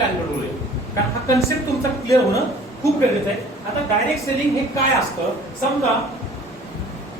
Plan बनवलंय, कारण हा कन्सेप्ट तुमचा क्लिअर होणं खूप गरजेचं आहे. आता डायरेक्ट सेलिंग हे काय असतं? समजा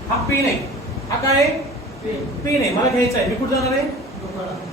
हा पेन आहे, हा काय पेन आहे, मला घ्यायचा आहे, मी कुठे जाणार आहे?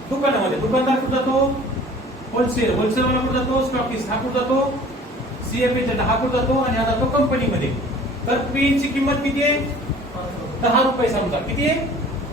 दुकानामध्ये. दुकानदार कुठे जातो? होलसेल. होलसेलवाला कुठे जातो? स्टॉकिस्ट. हा कुठे जातो? CFA agent. हा कुठे जातो? आणि हा जातो कंपनीमध्ये. तर पेनची किंमत किती आहे? 10 रुपये समजा. किती आहे?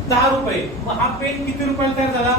10 रुपये. मग हा पेन किती रुपयाला तयार झाला?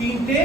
3 ते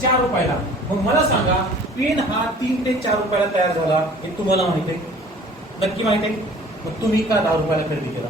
4 रुपयाला. मग मला सांगा, पेन हा 3 ते 4 रुपयाला तयार झाला हे तुम्हाला माहित आहे? नक्की माहित आहे? मग तुम्ही का 10 रुपयाला खरेदी केला?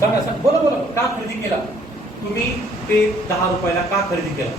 सांगा सांग, बोला बोला. का खरेदी केला तुम्ही? ते 10 रुपयाला का खरेदी केला?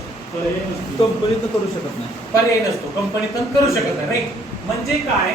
कंपनी तर करू शकत नाही, पर्याय नसतो, कंपनीतून करू शकत नाही, राईट? म्हणजे काय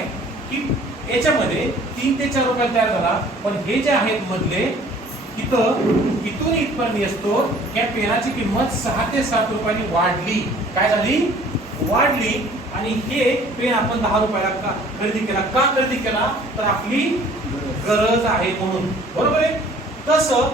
की याच्यामध्ये 3 ते 4 रुपयाला तयार झाला, पण हे जे आहेत मधले इथून इथपर्यंत असतो, या पेनाची किंमत 6 ते 7 रुपयांनी वाढली. काय झाली? वाढली. आणि हे पेन आपण 10 रुपयाला का खरेदी केला? का खरेदी केला? तर आपली गरज आहे म्हणून. बरोबर आहे? तसं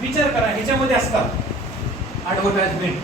विचार करा, ह्याच्यामध्ये असतात ऍडव्हर्टाइजमेंट.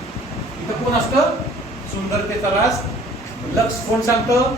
इथं कोण असतं? सुंदरतेचा राज लक्ष. कोण सांगतं?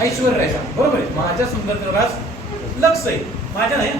ऐश्वर्या राय सांगतं. बरोबर आहे? माझ्या सुंदरतेचा राज लक्ष आहे, माझ्या नाही.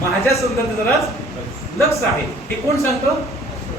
माझ्या सुंदरतेचा राज लक्ष आहे, हे कोण सांगतं?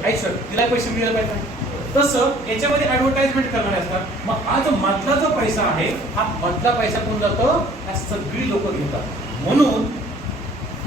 ऐश्वर्या. तिला पैसे मिळाले पाहिजे. तसं याच्यामध्ये ऍडव्हर्टाइजमेंट करणारे असतात. मग हा जो मधला जो पैसा आहे, हा मधला पैसा कोण जातो? हा सगळी लोक घेतात. म्हणून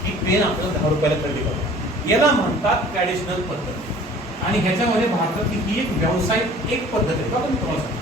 ही पेन आपल्याला 10 रुपयाला खरेदी करतो. याला म्हणतात ट्रॅडिशनल पद्धत. आणि ह्याच्यामध्ये भारतातली ही एक व्यावसायिक एक पद्धत आहे. बघा मी तुम्हाला सांगतो,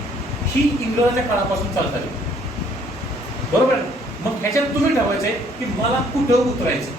ही इंग्रजांच्या काळापासून चालत आली. बरोबर आहे? मग ह्याच्यात तुम्ही ठरवायचंय की मला कुठं उतरायचं,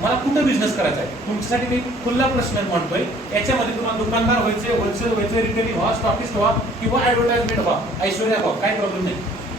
मला कुठं बिझनेस करायचा आहे. तुमच्यासाठी मी खुला प्रश्न मांडतोय. याच्यामध्ये तुम्हाला दुकानदार व्हायचे, होलसेल व्हायचे, रिटेलिंग व्हा, स्टॉकिस्ट व्हा किंवा ऍडव्हर्टाइजमेंट व्हा, ऐश्वर्या व्हा, काय प्रॉब्लेम नाही.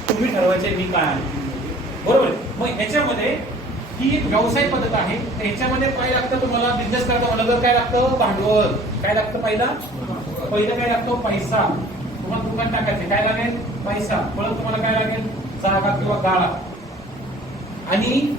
तुम्ही ठरवायचे मी काय आहे. बरोबर आहे? मग ह्याच्यामध्ये ही एक व्यवसाय पद्धत आहे. ह्याच्यामध्ये काय लागतं? तुम्हाला बिझनेस करायचं म्हणलं तर काय लागतं? भांडवल. काय लागतं? पहिलं काय लागतं? पैसा. तुम्हाला दुकान टाकायचं, काय लागेल? पैसा. परत तुम्हाला काय लागेल? जागा किंवा गाळा. आणि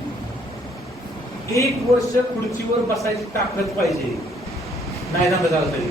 1 वर्ष खुर्चीवर बसायची ताकद पाहिजे, नाही धंदा झाला तरी.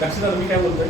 लक्षात आलं मी काय बोलतोय?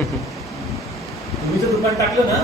तुम्ही जर दुकान टाकलं ना,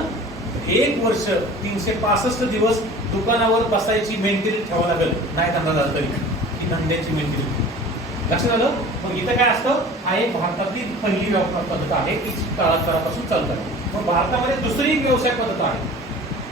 1 वर्ष 365 दिवस दुकानावर बसायची मेंटेलिटी ठेवावं लागेल, नाही धंदा झाला तरी. ही धंद्याची मेंटेलिटी. लक्षात आलं? मग इथं काय असतं? हा एक भारतातली पहिली व्यवसाय पद्धत आहे, ती काळापासून चालत आहे. मग भारतामध्ये दुसरी एक व्यवसाय पद्धत आहे.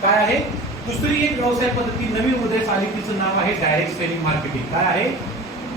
काय आहे? दुसरी एक व्यवसाय पद्धती नवीन उदयास आली, तिचं नाव आहे डायरेक्ट सेलिंग मार्केटिंग. काय आहे?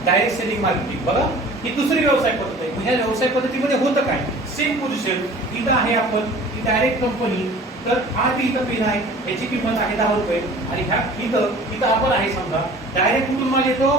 Direct selling marketing. बघा, ही दुसरी व्यवसाय पद्धत आहे. ह्या व्यवसाय पद्धतीमध्ये होतं काय? सेम पोझिशन इथं आहे. आपण ही डायरेक्ट कंपनी, तर हा इथं पेन आहे, याची किंमत आहे 10 रुपये. आणि ह्या इथं आपण आहे. समजा डायरेक्ट कुठून माल येतो?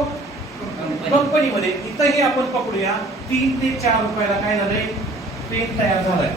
कंपनीमध्ये. इथंही आपण पकडूया 3 ते 4 रुपयाला काय झालंय? पेन तयार झालाय.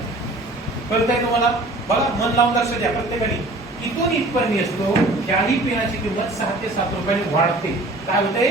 कळतंय तुम्हाला? बघा, मन लावून लक्ष द्या. प्रत्येकाने इथून इथपर्यंत असतो, ह्याही पेनाची किंमत 6 ते 7 रुपयांनी वाढते. काय होते?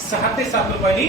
6 ते 7 रुपयांनी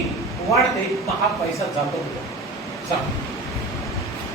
वाढते. मग हा पैसा जातो कुठे? सांग,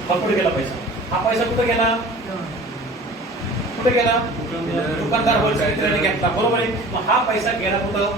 कुठे गेला पैसा? हा पैसा कुठे गेला? कुठे गेला? दुकानदार होलसेल घेतला. बरोबर आहे? मग हा पैसा गेला कुठं?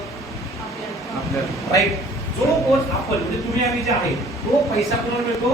राईट. जो कोण आपण म्हणजे तुम्ही आम्ही जे आहे, तो पैसा कोणाला मिळतो?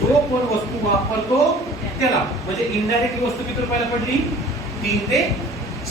जो कोण वस्तू वापरतो त्याला. म्हणजे इनडायरेक्टली वस्तू किती रुपयाला पडली? 3 ते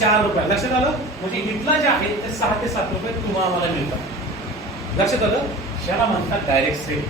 4 रुपये. लक्षात आलं? म्हणजे इथला जे आहे ते 6 ते 7 रुपये तुम्हाला मला मिळतात. लक्षात आलं? ह्याला म्हणतात डायरेक्ट सेल.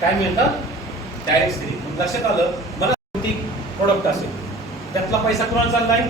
काय मिळतात? Direct selling. लक्षात आलं? मला प्रोडक्ट असेल, त्यातला पैसा कोणाला चाललाय?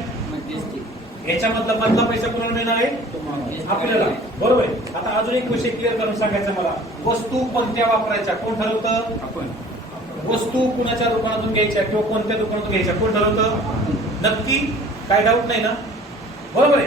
याच्यामधला मधला पैसा कोणाला मिळणार आहे? आपल्याला. बरोबर आहे? आता अजून एक विषय क्लिअर करून सांगायचा मला. वस्तू कोणत्या वापरायच्या कोण ठरवतं? आपण. वस्तू कुणाच्या दुकानातून घ्यायच्या किंवा कोणत्या दुकानातून घ्यायच्या कोण ठरवतं? नक्की? काय डाऊट नाही ना? बरोबर आहे?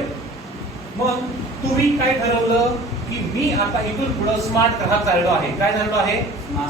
मग तुम्ही काय ठरवलं की मी आता इथून पुढे स्मार्ट ग्राहक झालेलो आहे. काय झालेलो आहे?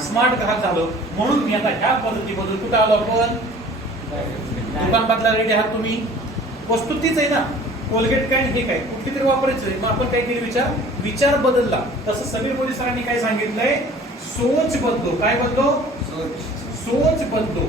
स्मार्ट ग्राहक झालो. म्हणून मी आता ह्या पद्धतीमधून कुठे आलो? आपण दुकान बदला रेडी आहात तुम्ही. वस्तू तीच आहे ना, कोलगेट काय हे काय कुठली तरी वापरायचं आहे. मग आपण काय केलं? विचार बदलला. तसं समीर मोदी सरांनी काय सांगितलंय? सोच बदलो. काय बदलो? सोच बदलो.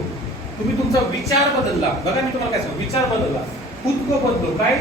तुम्ही तुमचा विचार बदलला. बघा मी तुम्हाला काय सांगू, विचार बदलला. खुद को बदलो. काय?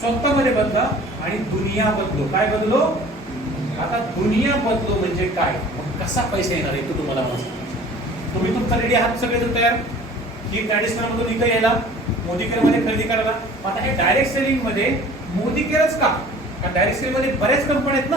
स्वतःमध्ये बदला. आणि दुनिया बदलो. काय बदलो? आता दुनिया बदलो म्हणजे काय? कसा पैसा येणार आहे तो तुम्हाला मला सांगा. तुम्ही तुमचा रेडी आहात सगळेजण तयार ही ट्रॅडिशनल मधून इथं यायला मोदी केअर मध्ये खरेदी करायला. आता हे डायरेक्ट सेलिंग मध्ये मोदी केअरच का? कारण डायरेक्ट सेलिंग मध्ये बऱ्याच कंपन्या आहेत ना,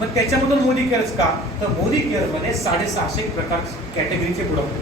मग त्याच्यामधून मोदी केअरच का? तर मोदी केअर मध्ये 650 प्रकार कॅटेगरीचे प्रोडक्ट,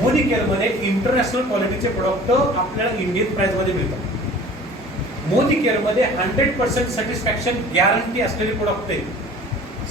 मोदी केअर मध्ये इंटरनॅशनल क्वालिटीचे प्रोडक्ट आपल्याला इंडियन प्राइस मध्ये मिळतात. मोदी केअर मध्ये 100% सॅटिस्फॅक्शन गॅरंटी असलेले प्रोडक्ट आहे.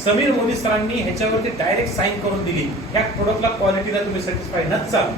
समीर मोदी सरांनी ह्याच्यावरती डायरेक्ट साईन करून दिली. या प्रोडक्टला क्वालिटीला तुम्ही सॅटिस्फाय नसाल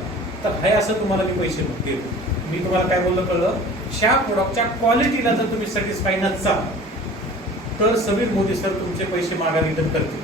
तर हे असं तुम्हाला मी पैसे देतो. मी तुम्हाला काय बोललो कळलं? ह्या प्रोडक्टच्या क्वालिटीला जर तुम्ही सॅटिस्फाय नसाल तर समीर मोदी सर तुमचे पैसे मागा रिटर्न करतील.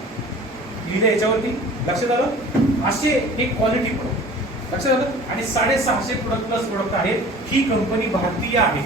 लिहिले याच्यावरती, लक्षात आलं? असे हे क्वालिटी प्रोडक्ट लक्षात आलं. आणि 650 प्रोडक्ट प्लस प्रोडक्ट आहेत. ही कंपनी भारतीय आहे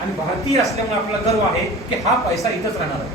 आणि भारतीय असल्यामुळे आपल्याला गर्व आहे की हा पैसा इथंच राहणार आहे.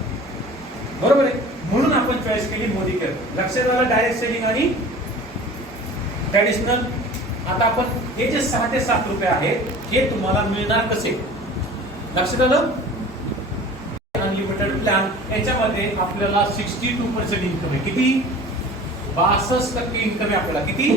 बरोबर आहे, म्हणून आपण चॉईस केली मोदी केअर. लक्षात आलं? डायरेक्ट सेलिंग आणि ट्रॅडिशनल. आता आपण हे जे 6 ते 7 रुपये आहेत हे तुम्हाला मिळणार कसे? लक्षात आलं? अनलिमिटेड प्लॅन याच्यामध्ये आपल्याला 62% इन्कम आहे. किती? 62% इन्कम आहे आपल्याला. किती?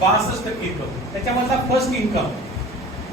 62% इन्कम. त्याच्यामधला फर्स्ट इन्कम.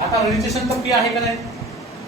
आता रजिस्ट्रेशन तर फ्री आहे का नाही?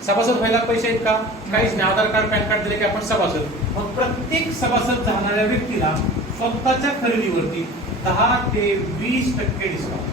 सभासद व्हायला पैसे आहेत का? काहीच नाही. आधार कार्ड पॅन कार्ड दिले की आपण सभासद. मग प्रत्येक सभासद झाणाऱ्या व्यक्तीला स्वतःच्या खरेदीवरती 10 ते 20% डिस्काउंट.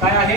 काय आहे?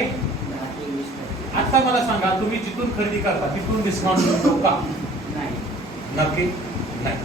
आता मला सांगा, तुम्ही जिथून खरेदी करता तिथून डिस्काउंट मिळतो का? नक्की नाही.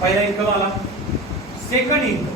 पहिला इन्कम आला. सेकंड इन्कम,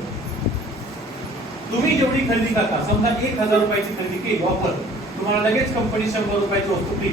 तुम्ही जेवढी खरेदी करता, समजा 1000 रुपयाची खरेदी केली ऑफर, तुम्हाला लगेच कंपनी 100 रुपयाची वस्तू फ्री.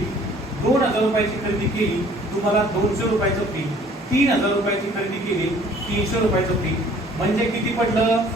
2000 रुपयाची खरेदी केली तुम्हाला 200 रुपयाचं फ्री. 3000 रुपयाची खरेदी केली 300 रुपयाचं फ्री. म्हणजे किती पडलं?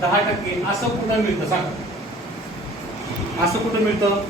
10%. असं कुठं मिळतं सांगा? असं कुठं मिळतं?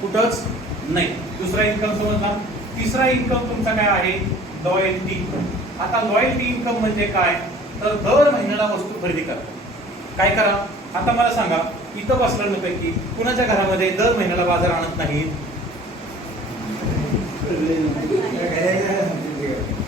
कुठंच नाही. दुसरा इन्कम समजला. तिसरा इन्कम तुमचा काय आहे? Loyalty income. आता लॉयल्टी इन्कम म्हणजे काय? तर दर महिन्याला वस्तू खरेदी करा. काय करा? आता मला सांगा, इथं बसल्यापैकी कुणाच्या घरामध्ये दर महिन्याला बाजार आणत नाही?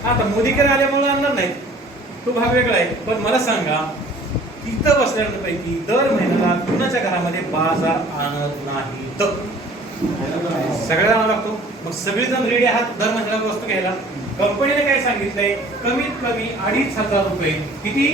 आता मोदी केअर आल्यामुळे आणणार नाही, तो भाग वेगळा आहे. पण मला सांगा, इथं बसल्यापैकी दर महिन्याला कुणाच्या घरामध्ये बाजार आणत नाही? तर सगळ्यांना लागतो. मग सगळेजण रेडी आहात दर महिन्याला वस्तू घ्यायला. कंपनीने काय सांगितलंय? कमीत कमी 2500 रुपये. किती?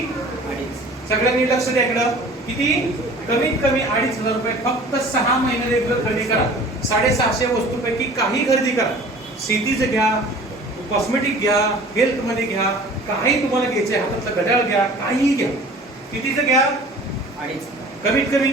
सगळ्यांनी लक्ष द्या इकडं. किती? कमीत कमी 2500 रुपये. फक्त 6 महिने रेग्युलर खरेदी करा. 650 वस्तूपैकी काही खरेदी करा. शेतीचं घ्या, कॉस्मेटिक घ्या, हेल्थ मध्ये घ्या, काही तुम्हाला घ्यायचे, हातातलं घड्याळ घ्या, काही घ्या. कितीचं घ्या? 2.5. कमीत कमी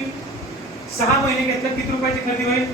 6 महिने घेतलं किती रुपयाची खरेदी होईल?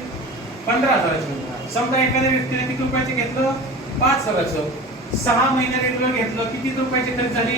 15,000ची. समजा एखाद्या व्यक्तीने किती रुपयाचे घेतलं? 5,000चं. 6 महिने रेग्युलर घेतलं किती रुपयाची खरेदी झाली?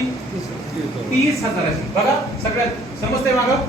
30,000ची. बघा सगळ्यात समजते मागं.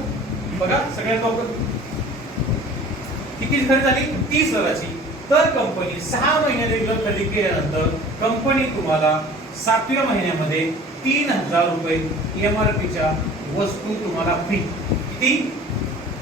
बघा सगळ्यात लवकर किती खरेदी झाली? 30,000ची. तर कंपनी 6 महिने रेग्युलर खरेदी केल्यानंतर कंपनी तुम्हाला 7व्या महिन्यामध्ये 3000 रुपये एमआरपीच्या वस्तू तुम्हाला फ्री. किती?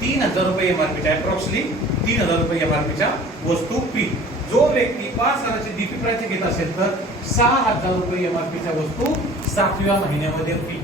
3000 रुपये एमआरपीच्या, अप्रॉक्सिमेटली 3000 रुपये एमआरपीच्या वस्तू फ्री. जो व्यक्ती 5,000ची डीपी प्राइस घेत असेल तर 6,000 रुपये एमआरपीच्या वस्तू 7व्या महिन्यामध्ये फ्री.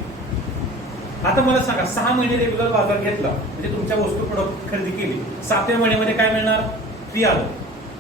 आता मला सांगा, 6 महिने रेग्युलर बाजार घेतला म्हणजे तुमच्या वस्तू प्रोडक्ट खरेदी केली, 7व्या महिन्यामध्ये काय मिळणार? फ्री आलं.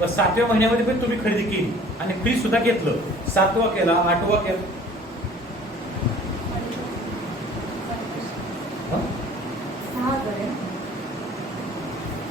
तर 7व्या महिन्यामध्ये पण तुम्ही खरेदी केली आणि फ्री सुद्धा घेतलं. 7वा केला, 8वा केला,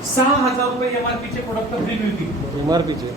6,000 रुपये एमआरपीचे प्रोडक्ट फ्री मिळतील. एमआरपीचे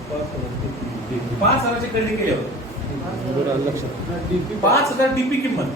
5,000ची खरेदी केल्यावर 5,000 डीपी किंमत.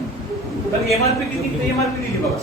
तर एमआरपी किती? एमआरपी दिली बघा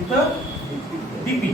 इथं डीपी.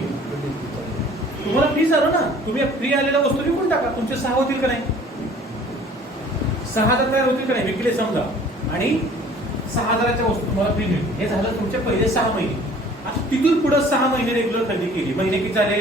तुम्हाला फ्री झालं ना, तुम्ही फ्री आलेल्या वस्तू विकून टाका. तुमचे 6 होतील का नाही? 6,000 तयार होतील का नाही? विकले समजा आणि 6,000च्या वस्तू तुम्हाला फ्री मिळतील. हे झालं तुमचे पहिले 6 महिने. आता तिथून पुढे 6 महिने रेग्युलर खरेदी केली. महिने किती झाले?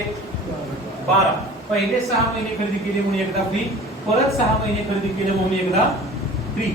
12. पहिले 6 महिने खरेदी केली म्हणून एकदा फ्री, परत 6 महिने खरेदी केले म्हणून एकदा फ्री.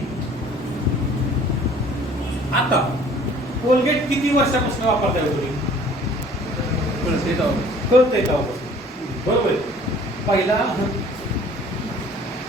आता कोलगेट किती वर्षापासून वापरताय तुम्ही? कळतंय का? बरोबर आहे. पहिला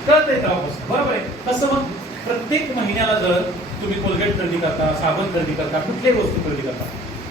कळतंय का? बरोबर आहे. कसं मग प्रत्येक महिन्याला जर तुम्ही कोलगेट खरेदी करता, साबण खरेदी करता, कुठल्याही वस्तू खरेदी करता,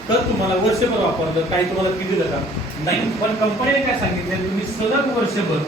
तर तुम्हाला वर्षभर वापरलं काही तुम्हाला फी दिलं का नाही. पण कंपनीने काय सांगितलं, तुम्ही सलग वर्षभर,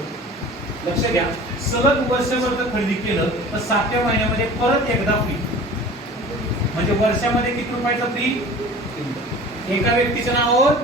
लक्ष घ्या, सलग वर्षभर जर खरेदी केलं तर 7व्या महिन्यामध्ये परत एकदा फी. म्हणजे वर्षामध्ये किती रुपयाचा फी? एका व्यक्तीच्या नावावर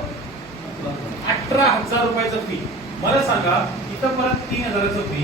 18,000 रुपयाचं फी. मला सांगा, इथं परत 3,000चं फी,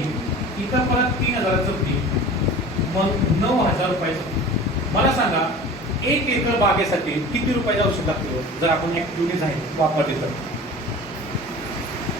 इथं परत 3,000चं फी, मग 9,000 रुपयाचं फी. मला सांगा 1 एकर बागेसाठी किती रुपयाची औषध लागते जर आपण ऍक्टिव्हिटीज आहे वापरले तर?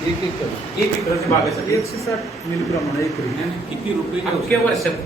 1 एकर 1 एकरच्या बागेसाठी 160 मिलीप्रमाणे एकरी. किती रुपये अख्ख्या वर्षात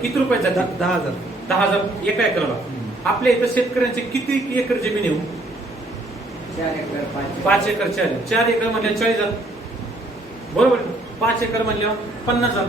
किती रुपये जातात? 10,000. 10,000 एका एकराला. आपल्या इथं शेतकऱ्यांचे किती एकर जमीन येऊ? 4 एकर 5 एकर 4 एकर म्हणल्या 40,000 बरोबर. 5 एकर म्हणल्यावर 50,000.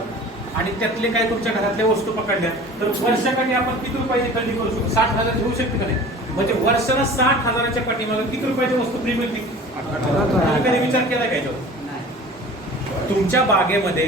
आणि त्यातले काय तुमच्या घरातल्या वस्तू पकडल्या तर वर्षाकाठी आपण किती रुपयाची खरेदी करू शकतो? 60,000 होऊ शकते का नाही? म्हणजे वर्षाला 60,000च्या पाठीमागे किती रुपयाची वस्तू फ्री मिळते? तुम्ही कधी विचार केला का याच्यावर? नाही. तुमच्या बागेमध्ये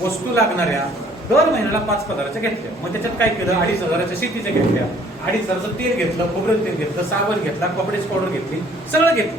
वस्तू लागणाऱ्या दर महिन्याला 5,000च्या घेतल्या. मग त्याच्यात काय केलं? 2,500च्या शेतीच्या घेतल्या, 2,500चं तेल घेतलं, खोबरेल तेल घेतलं, साबण घेतला, कपड्याची पावडर घेतली, सगळं घेतलं.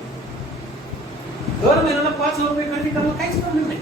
दर महिन्याला 5,000 रुपये खरेदी करायला काहीच प्रॉब्लेम नाही.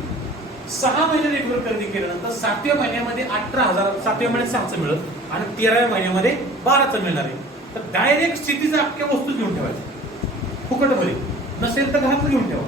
6 महिने रेग्युलर खरेदी केल्यानंतर 7व्या महिन्यामध्ये 18,000, 7व्या महिन्यात 6चं मिळत आणि 13व्या महिन्यामध्ये 12चं मिळणार आहे. तर डायरेक्ट शेतीच्या अख्ख्या वस्तू घेऊन ठेवायच्या फुकटमध्ये, नसेल तर घरात घेऊन ठेवा,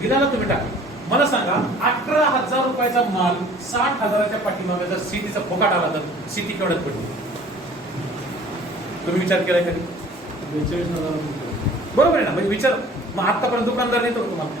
बिलाला तुम्ही टाका. मला सांगा 18,000 रुपयाचा माल 60,000च्या पाठीमागे जर शेतीचा फुकट आला तर शेती केवढ्यात पडली? तुम्ही विचार केलाय कधी? 42,000 बरोबर आहे ना? म्हणजे विचार. मग आतापर्यंत दुकानदार देतो तुम्हाला?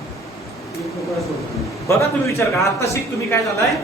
बघा तुम्ही विचार करा. आत्ताशी तुम्ही काय झालाय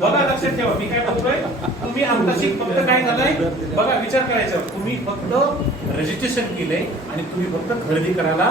बघा, लक्षात ठेवा मी काय बोलतोय. तुम्ही आत्ताशी फक्त काय झालाय बघा, विचार करायचा. तुम्ही फक्त रजिस्ट्रेशन केलंय आणि तुम्ही फक्त खरेदी करायला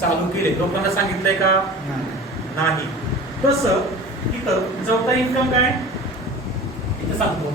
चालू केले. लोकांना सांगितलंय का? नाही. तसं इथं चौथा इन्कम काय? इथं सांगतो.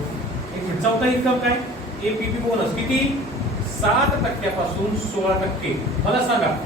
चौथा इन्कम काय? एपीपी बोनस किती? 7% पासून 16%. मला सांगा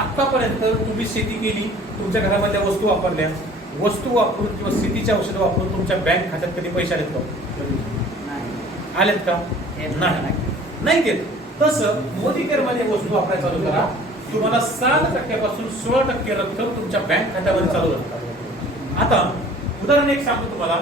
आतापर्यंत तुम्ही शेती केली, तुमच्या घरामधल्या वस्तू वापरल्या, वस्तू वापरून किंवा शेतीची औषधं वापरून तुमच्या बँक खात्यात कधी पैसे आलेत का? आलेत का? नाही देत. तसं मोदी केअर मध्ये वस्तू वापरायला चालू करा, तुम्हाला 7% पासून 16% रक्कम तुमच्या बँक खात्यामध्ये चालू होतात. आता उदाहरण एक सांगतो तुम्हाला.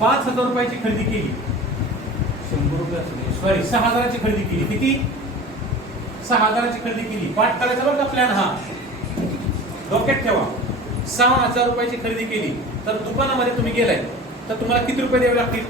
5,000 रुपयाची खरेदी केली, 100 रुपये असले. सॉरी 6,000ची खरेदी केली. किती? 6,000ची खरेदी केली. पाठ करायचा बरं का प्लॅन हा, डोक्यात ठेवा. 6,000 रुपयाची खरेदी केली तर दुकानामध्ये तुम्ही गेलाय तर तुम्हाला किती रुपये द्यावे लागतील?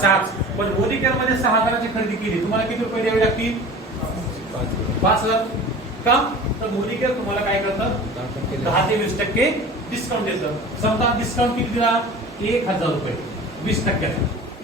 7. पण मोदी केअर मध्ये 6,000ची खरेदी केली, तुम्हाला किती रुपये द्यावे लागतील? 5,000. का? तर मोदी केअर तुम्हाला काय करतं? 10 ते 20% डिस्काउंट देतं. समजा डिस्काउंट किती दिला? 1,000 रुपये 20%.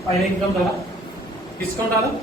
पहिला इन्कम झाला, डिस्काउंट आलं.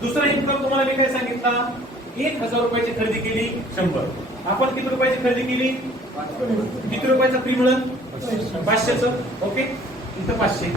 दुसरा इन्कम तुम्हाला मी काय सांगितला? 1,000 रुपयाची खरेदी केली 100. आपण किती रुपयाची खरेदी केली? किती रुपयाचं फ्री मिळत? 500चं. ओके, इथं 500.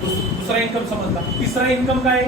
दुसरा इन्कम समजला. तिसरा इन्कम काय?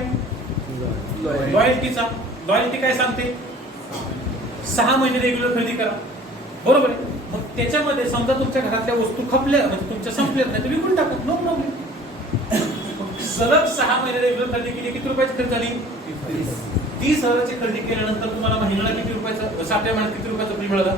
लॉयल्टीचा. लॉयल्टी काय सांगते? 6 महिने रेग्युलर खरेदी करा, बरोबर आहे. मग त्याच्यामध्ये समजा तुमच्या घरातल्या वस्तू खपल्या, म्हणजे तुमच्या संपल्यात नाही तर विकून टाका, नो प्रॉब्लेम. सलग 6 महिने रेग्युलर खरेदी केली, किती रुपयाची खरेदी झाली? 30,000ची खरेदी केल्यानंतर तुम्हाला महिन्याला किती रुपयाचं, 7व्या महिन्यात किती रुपयाचं फ्री मिळालं?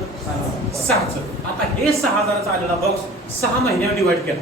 6चं. आता हे 6,000चा आलेला बॉक्स 6 महिन्यावर डिवाइड केला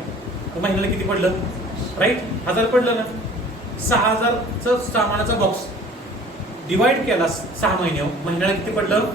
तर महिन्याला किती पडलं? राईट, 1,000 पडलं ना. 6,000चं सामानाचा बॉक्स डिवाइड केला 6 महिन्यावर, महिन्याला किती पडलं?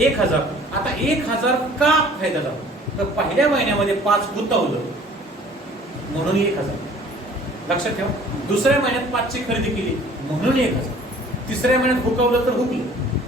1,000. आता 1,000 का फायदा झाला? तर पहिल्या महिन्यामध्ये 5 गुंतवलं म्हणून 1,000. लक्षात ठेवा. दुसऱ्या महिन्यात 5ची खरेदी केली म्हणून 1,000. तिसऱ्या महिन्यात हुकवलं तर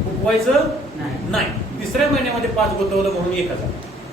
हुकवायचं नाही. तिसऱ्या महिन्यामध्ये 5 गुंतवलं म्हणून 1,000.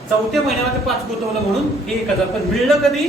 चौथ्या महिन्यामध्ये 5 गुंतवलं म्हणून हे 1,000. पण मिळलं कधी?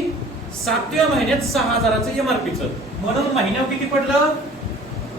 7व्या महिन्यात 6,000चं एमआरपीचं. म्हणून महिन्यावर किती पडलं?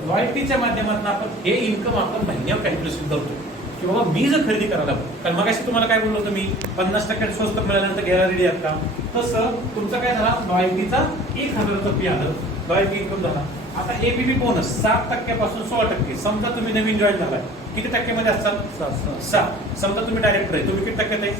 रॉयल्टीच्या माध्यमातून आपण हे इन्कम आपण महिन्यावर कॅल्क्युलेशन करतो की बाबा मी जर खरेदी करायला, कारण मग तुम्हाला काय बोललो होतो मी, 50% स्वस्त मिळाल्यानंतर घ्यायला रेडी आहात का? तसं तुमचं काय झाला? रॉयल्टीचा 1,000चं फी आलं, रॉयल्टी इन्कम झाला. आता एबीबी बोनस 7% पासून 16%. समजा तुम्ही नवीन जॉईन झालाय, किती टक्क्यामध्ये असतात? 7. समजा तुम्ही डायरेक्टर आहे, तुम्ही किती टक्क्यात आहे?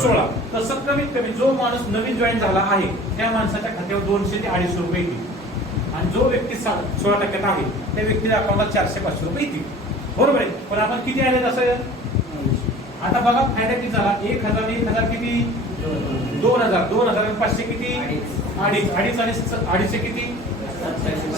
16. तसं कमीत कमी जो माणूस नवीन जॉईन झाला आहे त्या माणसाच्या खात्यावर 200 ते 250 रुपये येतील. आणि जो व्यक्ती 16% आहे त्या व्यक्तीच्या अकाउंटला 400-500 रुपये येतील. बरोबर आहे. पण आपण किती आले तसं आता बघा फायदा किती झाला. 1000 किती 2000 500 किती अडीच अडीचशे किती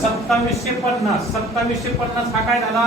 2750 हा काय झाला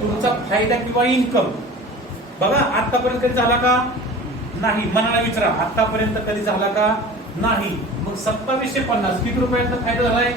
तुमचा फायदा किंवा इन्कम. बघा आतापर्यंत कधी झाला का नाही मनाला विचारा. आतापर्यंत कधी झाला का नाही. मग 2750 किती रुपयाचा फायदा झालाय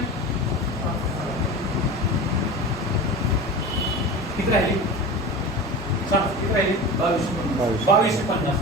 किती राहिली किती राहिली 2250.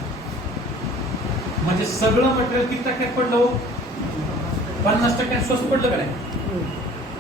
म्हणजे सगळं मटेरियल किती टक्क्यात पडलं 50% स्वस्त पडलं का नाही.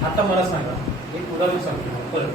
आता मला सांगा एक उदाहरण सांगतो परत.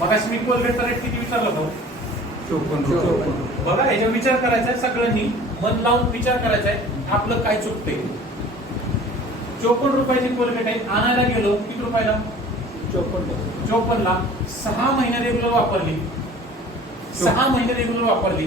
मग मी कोलगेटचा रेट किती विचारला होता 54. बघा याच्यावर विचार करायचा आहे. सगळ्यांनी मन लावून विचार करायचा आहे आपलं काय चुकतंय. 54 रुपयाची कोलगेट आहे. आणायला गेलो किती रुपयाला 54 ला 6 महिने रेग्युलर वापरली 6 महिने रेग्युलर वापरली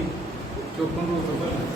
54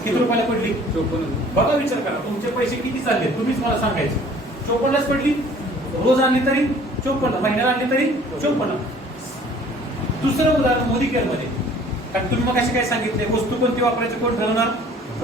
किती रुपयाला पडली 54. बघा विचार करा तुमचे पैसे किती चालले तुम्हीच मला सांगायचे. 54लाच पडली. रोज आणली तरी 54, महिन्याला आणली तरी 54. दुसरं उदाहरण मोदी केअर मध्ये. कारण तुम्ही मग असे काय सांगितले वस्तू कोणती वापरायची कोण ठरवणार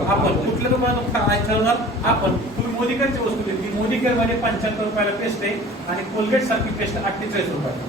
आपण. कुठल्या दुकानात ठरवणार आपण. तुम्ही मोदी केअरची वस्तू घेतली. मोदी केअर मध्ये 75 रुपयाला पेस्ट आहे आणि कोलगेट सारखी पेस्ट 48 रुपयाला.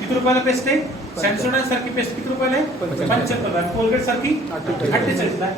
किती रुपयाला पेस्ट आहे सॅमसोडाइन सारखी पेस्ट किती रुपयाला आहे 75 ला. कोलगेट सारखी 48 ला.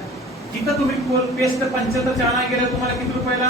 तिथं तुम्ही पेस्ट 75 च्या आणायला गेल्या तुम्हाला किती रुपयाला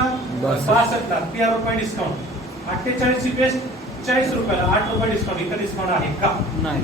62 ला 13 रुपये डिस्काउंट. 48 ची पेस्ट 40 रुपयाला 8 रुपये डिस्काउंट. इथं डिस्काउंट आहे का नाही.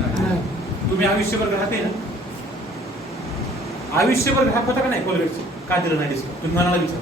तुम्ही आयुष्यभर ग्राहक आहे ना. आयुष्यभर ग्राहक होता का नाही कोलगेटचे का दिलं नाही डिस्काउंट तुम्ही मनाला विचारा.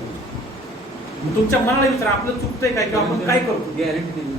तुमच्या मनाला विचारा आपलं चुकतंय काय किंवा आपण काय करतो गॅरंटी दिली.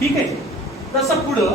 ठीक आहे. तसं पुढं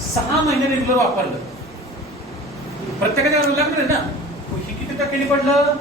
6 महिने रेग्युलर वापरलं प्रत्येकाच्या लागणार ना. हे किती टक्क्यांनी पडलं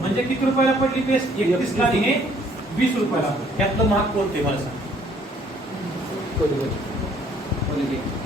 म्हणजे किती रुपयाला पडली पेस्ट 31 ला आणि हे 20 रुपयाला. यातलं महाग कोणते मला सांग.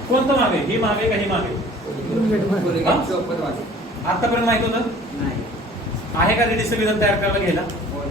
कोणतं महाग आहे. हे महाग आहे का हे महाग आहे आतापर्यंत माहित होतं आहे का रेडी सगळेजण तयार करायला घ्यायला.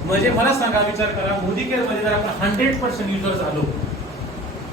म्हणजे मला सांगा विचार करा मोदी केअर मध्ये जर आपण 100% युजर झालो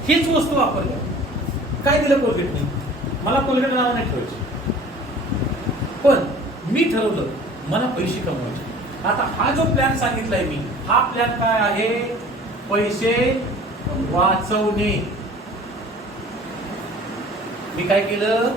हीच वस्तू वापरल्या काय दिलं कोलगेटने. मला कोलगेट नाव नाही ठेवायचं पण मी ठरवलं मला पैसे कमवायचे. आता हा जो प्लॅन सांगितलाय मी हा प्लॅन काय आहे पैसे वाचवणे. मी काय केलं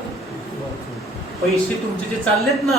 पैसे तुमचे जे चाललेत ना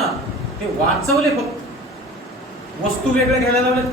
ते वाचवले. फक्त वस्तू वेगळ्या घ्यायला लावलेत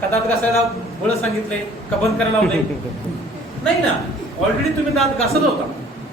का दात घासायला बळ सांगितलंय का बंद करायला लावले नाही ना. ऑलरेडी तुम्ही दात घासत होता.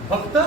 फक्त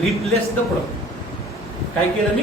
रिप्लेस द प्रोडक्ट. काय केलं मी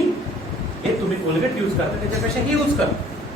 हे तुम्ही कोलगेट यूज करता त्याच्यापेक्षा हे यूज करा.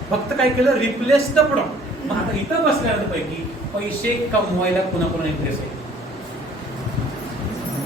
फक्त काय केलं रिप्लेस द प्रोडक्ट. मग आता इथं बसल्यापैकी पैसे कमवायला कुणाकुणा इंटरेस्ट आहे.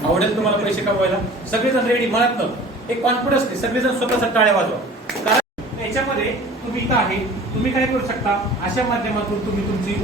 आवडेल तुम्हाला पैसे कमवायला सगळेजण रेडी म्हणत ना एक कॉन्फिडन्स नाही. सगळेजण स्वतःचा टाळ्या वाजवा. कारण याच्यामध्ये तुम्ही इथं आहे तुम्ही काय करू शकता अशा माध्यमातून तुम्ही तुमची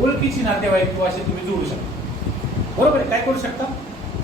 ओळखीची नातेवाईक किंवा असे तुम्ही जोडू शकता. बरोबर आहे. काय करू शकता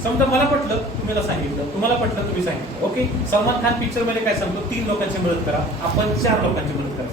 समजा मला पटलं तुम्हाला सांगितलं तुम्हाला पटलं तुम्ही सांगितलं. ओके सलमान खान पिक्चर मध्ये काय सांगतो 3 लोकांची मदत करा. आपण 4 लोकांची मदत करा.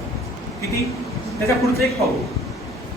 किती त्याच्या पुढचं एक पाहू.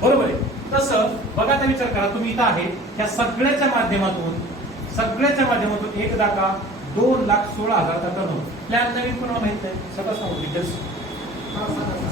बरोबर आहे. तसं बघा आता विचार करा तुम्ही इथं आहे ह्या सगळ्याच्या माध्यमातून 1,00,000 2,16,000 टर्न प्लॅन नवीन कोणाला माहित नाही सगळं सांगू डिटेल्स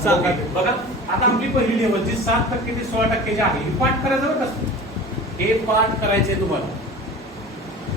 सांगा. बघा आता आपली पहिली लेवल जी 7% ते 16% जी आहे ही पाठ करायचं बरं कसं हे पाठ करायचंय तुम्हाला.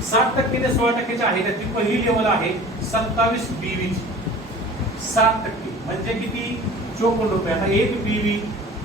7% ते 16% आहे त्याची पहिली लेवल आहे 27 BV 7% म्हणजे किती 54 रुपये. आता 1 PV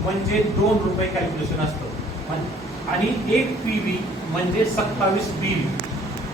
म्हणजे 2 रुपये कॅल्क्युलेशन असतं आणि 1 PV म्हणजे 27 BV.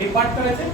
हे पाठ करायचंय.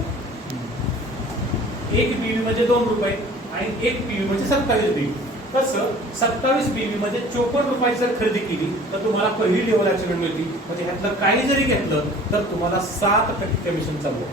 1 BV म्हणजे 2 रुपये आणि 1 PV म्हणजे 27 BV. तसं 27 BV म्हणजे 54 रुपयाची जर खरेदी केली तर तुम्हाला पहिली लेवल अचिव्हमेंट मिळते. म्हणजे ह्यातलं काही जरी घेतलं तर तुम्हाला 7% कमिशन चालू.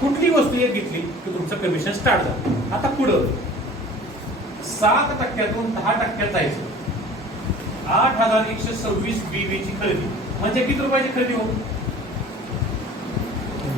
कुठली वस्तू एक घेतली की तुमचं कमिशन स्टार्ट झालं. आता पुढं 7%तून 10% जायचं. 8,126 BV ची खरेदी म्हणजे किती रुपयाची खरेदी हो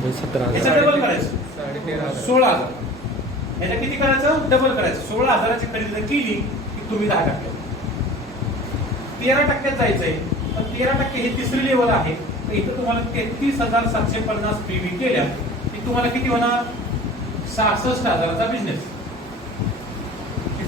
17,000 डबल करायचं 13,500. 16,000. याच्या किती करायचं डबल करायचं. 16,000ची खरेदी जर केली की तुम्ही 10%. 13% जायचंय, तर 13% हे तिसरी लेवल आहे. तर इथं तुम्हाला 33,750 पीव्ही केल्या की तुम्हाला किती होणार? 66,000चा बिझनेस.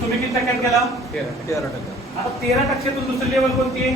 तुम्ही किती टक्क्यात गेला? 13%. आता 13%तून दुसरी लेवल कोणती आहे?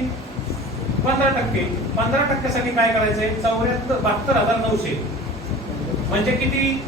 15%. 15%साठी काय करायचंय? 72,900 म्हणजे किती?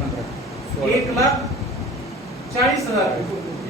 1,40,000.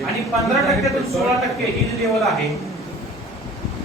आणि 15%तून 16% ही जी लेवल आहे,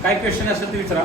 काय क्वेश्चन असेल ते विचारा.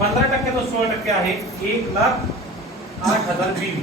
15%तून 16% आहे 1,08,000 पीव्ही.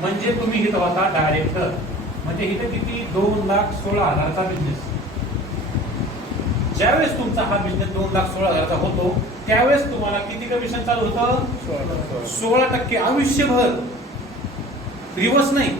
म्हणजे तुम्ही इथं होता डायरेक्टर. म्हणजे इथे किती? 2,16,000चा बिझनेस. ज्यावेळेस तुमचा हा बिझनेस 2,16,000चा होतो त्यावेळेस तुम्हाला किती कमिशन चालू होतं? 16%. आयुष्यभर, रिवर्स नाही,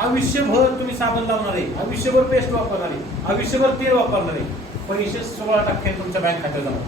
आयुष्यभर तुम्ही साबण लावणार आहे, आयुष्यभर पेस्ट वापरणार आहे, आयुष्यभर तेल वापरणार आहे. पैसे 16% तुमच्या बँक खात्यात जाणार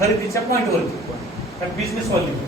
खरेदीच्या पॉईंटवरती, बिझनेस व्हॉल्यूम.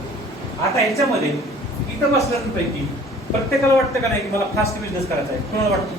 आता ह्याच्यामध्ये इथं बसल्यानंपैकी प्रत्येकाला वाटतं का नाही की मला फास्ट बिझनेस करायचा आहे? कोणाला वाटतं?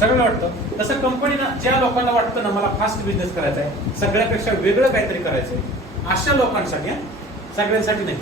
सगळ्यांना वाटतं. तसं कंपनीना ज्या लोकांना वाटतं ना मला फास्ट बिझनेस करायचा आहे, सगळ्यापेक्षा वेगळं काहीतरी करायचंय, अशा लोकांसाठी, सगळ्यांसाठी नाही,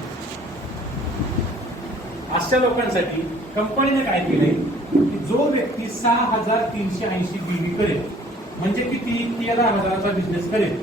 अशा लोकांसाठी कंपनीने काय केलंय की जो व्यक्ती 6,380 पीव्ही करेल, म्हणजे किती? 13,000चा बिझनेस करेल,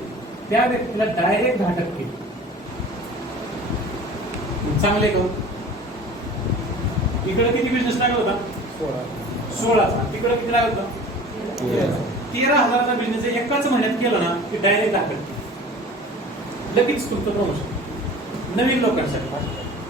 त्या व्यक्तीला डायरेक्ट 10%. चांगले का? इकडे किती बिझनेस लागला होता? 16चा. तिकडे किती लागत होता? 13,000चा बिझनेस एकाच महिन्यात केलं ना की डायरेक्ट 10%. लगेच तुमचं प्रमोशन नवीन लोकांसाठी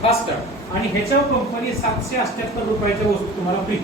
फास्ट. आणि ह्याच्यावर कंपनी 778 रुपयाच्या वस्तू तुम्हाला फ्री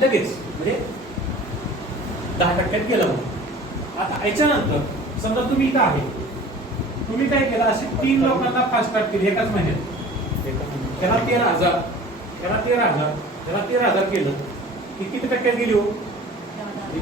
लगेच, म्हणजे 10% केलं. आता याच्यानंतर समजा तुम्ही इथं आहे, तुम्ही काय केलं? असे 3 लोकांना फास्ट स्टार्ट केली एकाच महिन्यात. त्याला 13,000, त्याला 13,000, त्याला 13,000 केलं की किती टक्क्यात गेली हो?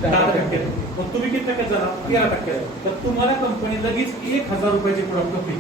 10%. मग तुम्ही किती टक्क्यात झाला? 13%. तर तुम्हाला कंपनी लगेच 1,000 रुपयाचे प्रोडक्ट फ्री.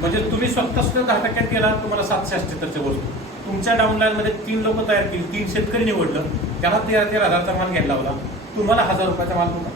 म्हणजे तुम्ही स्वतः 10% केला, तुम्हाला 778च्या वस्तू. तुमच्या डाऊनलाईन मध्ये 3 लोक तयार केली, 3 शेतकरी निवडलं, त्याला 13,000चा माल घ्यायला लावला, तुम्हाला 1,000 रुपयाचा माल होता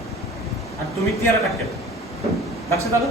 आणि तुम्ही 13%. लक्षात आलं?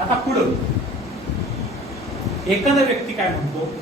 आता पुढं एखादा व्यक्ती काय म्हणतो,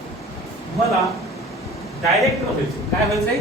मला डायरेक्टर व्हायचं. काय व्हायचंय?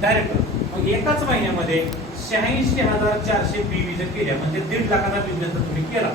डायरेक्टर. मग एकाच महिन्यामध्ये 86,400 पीव्ही जर केल्या, म्हणजे 1.5 लाखाचा बिझनेस जर तुम्ही केला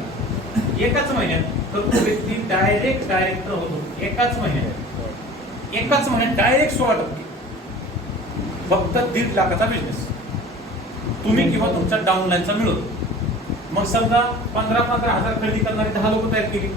एकाच महिन्यात, तर तो व्यक्ती डायरेक्ट डायरेक्टर होतो. एकाच महिन्यात डायरेक्ट 16%. फक्त 1.5 लाखाचा बिझनेस तुम्ही किंवा तुमच्या डाऊनलाईनचा मिळवतो. मग समजा 15,000 खरेदी करणारी 10 लोक तयार केली,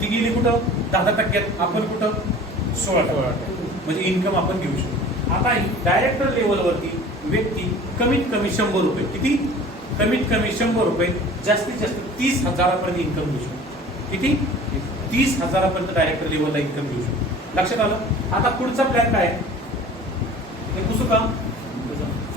ती गेली कुठं? 10%. आपण कुठं? 16%. म्हणजे इन्कम आपण घेऊ शकतो. आता डायरेक्टर लेवलवरती व्यक्ती कमीत कमी 100 रुपये, किती? कमीत कमी 100 रुपये, जास्तीत जास्त 30,000पर्यंत इन्कम घेऊ शकतो. किती? 30,000पर्यंत डायरेक्टर लेवलला इन्कम घेऊ शकतो. लक्षात आलं? आता पुढचा प्लॅन काय? हे पुसू का?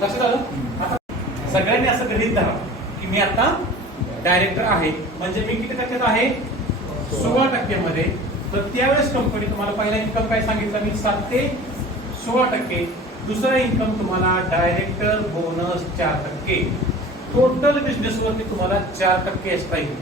लक्षात आलं? आता सगळ्यांनी असं गृहीत धरा की मी आता डायरेक्टर आहे, म्हणजे मी किती टक्क्यात आहे? 16%मध्ये. तर त्यावेळेस कंपनी तुम्हाला पहिला इन्कम काय सांगितलं मी? 7 ते 16%. दुसरा इन्कम तुम्हाला डायरेक्टर बोनस 4%. टोटल बिझनेस वरती तुम्हाला 4% एक्स्ट्रा येईल.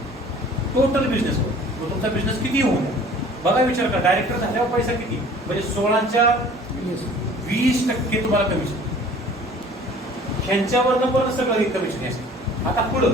टोटल बिझनेस वर. मग तुमचा बिझनेस किती होऊन बघा, विचार करा. डायरेक्टर झाल्यावर पैसा किती? म्हणजे 16च्या 20% तुम्हाला कमिशन. ह्यांच्यावरनं पण सगळं कमिशन असेल. आता पुढं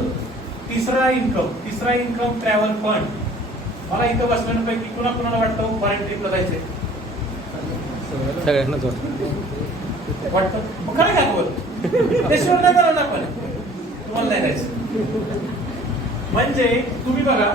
तिसरा इन्कम ट्रॅव्हल फंड. मला इथं बसल्यानंपैकी कुणाला वाटतं फॉरेन ट्रिपला जायचंय? सगळ्यांनाच वाटतं. मग खरं काय बोल त्याशिवाय नाही जाणार आपण, तुम्हाला नाही जायचं. म्हणजे तुम्ही बघा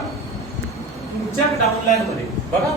तुमच्या डाऊनलाईन मध्ये बघा,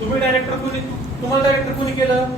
तुम्ही डायरेक्टर कोणी, तुम्हाला डायरेक्टर कोणी केलं?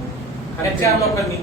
या 4 लोकांनी.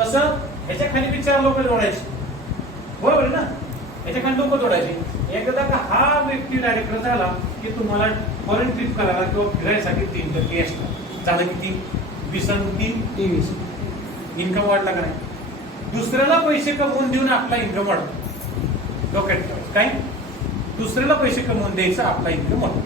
तसं ह्याच्या खाली बी 4 लोक जोडायचे, बरोबर ना? ह्याच्या खाली लोक जोडायचे. एकदा का हा व्यक्ती डायरेक्टर झाला की तुम्हाला फॉरेन ट्रिप करायला किंवा फिरायसाठी 3% एक्स्ट्रा झालं. किती? 20 आणि 23 इन्कम वाढला का नाही? दुसऱ्याला पैसे कमवून देऊन आपला इन्कम वाढतो. डोक्यात ठेवायचं काय? दुसऱ्याला पैसे कमवून द्यायचं, आपला इन्कम वाढतो.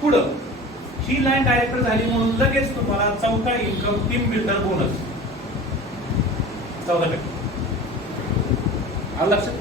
पुढं ही लाईन डायरेक्टर झाली म्हणून लगेच तुम्हाला चौथा इन्कम टीम बिल्डर बोनस 14%. आलं लक्षात?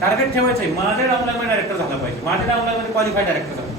टार्गेट ठेवायचं आहे, माझ्या डाऊनलाईन डायरेक्टर झाला पाहिजे, माझ्या डाऊनलाईन मध्ये क्वालिफाईड डायरेक्टर झाला पाहिजे.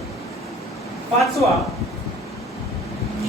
पाचवा,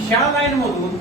ह्या लाईन मधून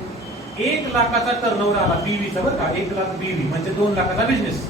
1 लाखाचा टर्नओव्हर आला बीव्हीचा, बरं का, 1 लाख बीव्ही म्हणजे 2 लाखाचा बिझनेस.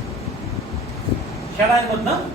ह्या लाईन मधनं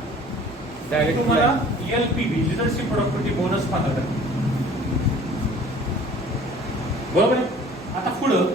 डायरेक्ट तुम्हाला LPB लिडरशिप प्रोडक्टिव्हिटी बोनस 15%. बरोबर आहे? आता पुढं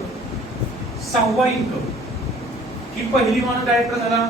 6वा इन्कम, की पहिली माणूस डायरेक्टर झाला,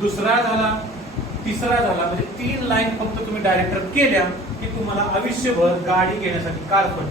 दुसरा झाला, तिसरा झाला, म्हणजे 3 लाईन फक्त तुम्ही डायरेक्टर केल्या की तुम्हाला आयुष्यभर गाडी घेण्यासाठी कार फंड,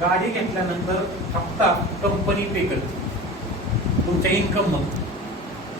गाडी घेतल्यानंतर हप्ता कंपनी पे करते तुमच्या इन्कम मधून.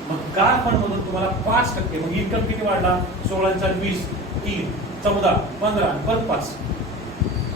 मग कार फंड मधून तुम्हाला 5%, मग इन्कम किती वाढला? 16 × 20, 3, 14, 15, परत 5.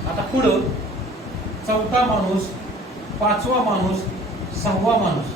आता पुढं 4था माणूस, 5वा माणूस, 6वा माणूस,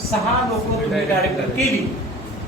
6 लोक तुम्ही डायरेक्टर केली,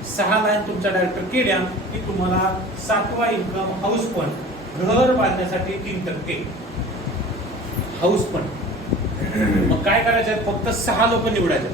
6 लाईन तुमच्या डायरेक्टर केल्या की तुम्हाला 7वा इन्कम हाऊस फंड, घर बांधण्यासाठी 3% हाऊस फंड. मग काय करायचं? फक्त 6 लोक निवडायचे,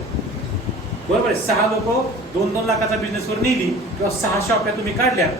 बरोबर आहे? 6 लोक 2-2 लाखाचा बिझनेसवर नेली किंवा 6 शॉप्या तुम्ही काढल्या,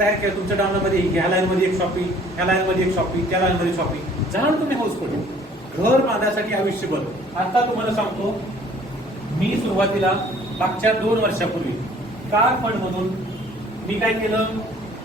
तयार केल्या तुमच्या डाऊनमध्ये, ह्या लाईन मध्ये 1 शॉपी, ह्या लाईन मध्ये 1 शॉपी, त्या लाईन मध्ये शॉपी, जाऊन तुम्ही हाऊस फंड घर बांधण्यासाठी आयुष्यभर. आता तुम्हाला सांगतो, मी सुरुवातीला मागच्या 2 वर्षापूर्वी कार फंड मधून मी काय केलं,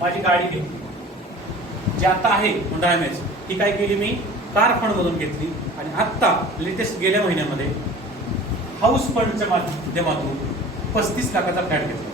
माझी गाडी घेतली जी आता आहे होंडा एमएच, ती काय केली मी कार फंड मधून घेतली. आणि आता लेटेस्ट गेल्या महिन्यामध्ये हाऊस फंडच्या माध्यमातून 35 लाखाचा फ्लॅट घेतला.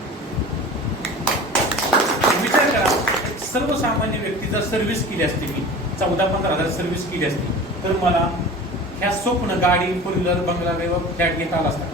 विचार करा, एक सर्वसामान्य व्यक्ती जर सर्व्हिस केली असती, मी 14-15 हजार सर्व्हिस केली असती, तर मला ह्या स्वप्न गाडी, 4 व्हीलर, बंगला, फ्लॅट घेता आला असता.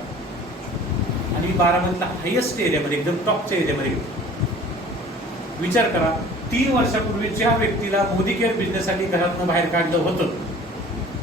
आणि मी बारामतीला हायेस्ट एरियामध्ये, एकदम टॉपच्या एरियामध्ये घेतो. विचार करा, 3 वर्षापूर्वी ज्या व्यक्तीला मोदी केअर बिझनेससाठी घरातून बाहेर काढलं होतं,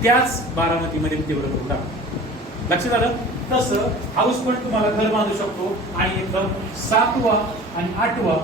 त्याच बारामतीमध्ये तेवढं करून टाकलं. लक्षात आलं? तसं हाऊस फंड तुम्हाला घर बांधू शकतो. आणि एकदम 7वा आणि 8वा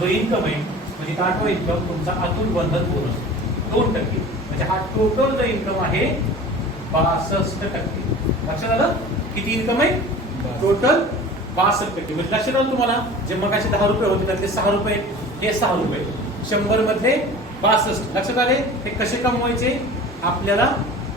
जो इन्कम आहे, म्हणजे 8वा इन्कम तुमचा अतुल बंधन बोनस 2%, म्हणजे हा टोटल जो इन्कम आहे 62%. लक्षात आलं? किती इन्कम आहे? टोटल 62%. म्हणजे लक्षात आलं तुम्हाला? जे मगाशी 10 रुपये होते त्यातले 6 रुपये, हे 6 रुपये, 100 मधले 62. लक्षात आले? हे कसे कमवायचे? आपल्याला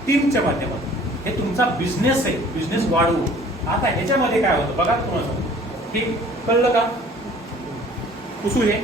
टीमच्या माध्यमातून. हे तुमचा बिझनेस आहे, बिझनेस वाढवू. आता ह्याच्यामध्ये काय होतं बघा, तुम्हाला सांगतो. हे कळलं का? कुसू हे.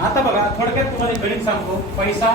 आता बघा, थोडक्यात तुम्हाला गणित सांगतो, पैसा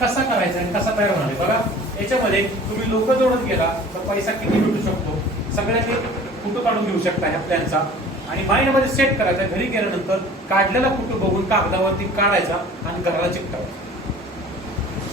कसा करायचा आणि कसा तयार होणार आहे. बघा, याच्यामध्ये तुम्ही लोक जोडत गेला तर पैसा किती भेटू शकतो, सगळ्यांनी फोटो काढून घेऊ शकता ह्या प्लॅनचा आणि माइंडमध्ये सेट करायचा. घरी गेल्यानंतर काढलेला फोटो बघून कागदावरती काढायचा आणि घराला चिकटावायचा.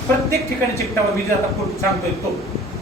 प्रत्येक ठिकाणी चिकटावा. मी जे आता फोटो सांगतोय तो,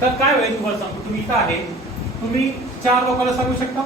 तर काय होईल तुम्हाला सांगतो. तुम्ही इथं आहे, तुम्ही 4 लोकांना सांगू शकता.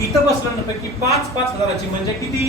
इथं बसल्यानंतर 5-5 हजाराची म्हणजे किती,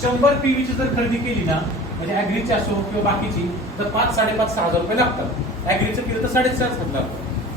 100 PVची जर खरेदी केली ना, म्हणजे ऍग्रीची असो किंवा बाकीची, तर 5-5.5-6 हजार रुपये लागतात. ऍग्रीचं केलं तर 4.5 हजार.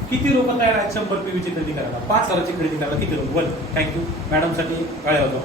किती लोक तयार आहेत 100 PVची खरेदी करायला, 5 हजाराची खरेदी करायला? किती लोक? बोल. थँक्यू मॅडम साठी काय होतो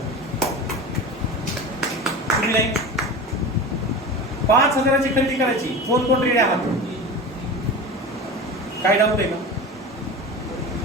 तुम्ही नाही. 5 हजाराची खरेदी करायची, कोण रेडी आहात? काय डाऊट आहे का?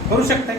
करू शकताय?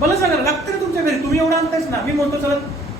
मला सांगा, लागतं ना तुमच्या घरी, तुम्ही एवढं आणतायच ना. मी म्हणतो चला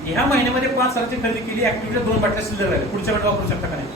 ह्या महिन्यामध्ये 5 हजाराची खरेदी केली, ऍक्टिव्हिटीला 2 बाटल्या शिल्लक राहिले, पुढच्या महिन्यात वापरू शकता का नाही?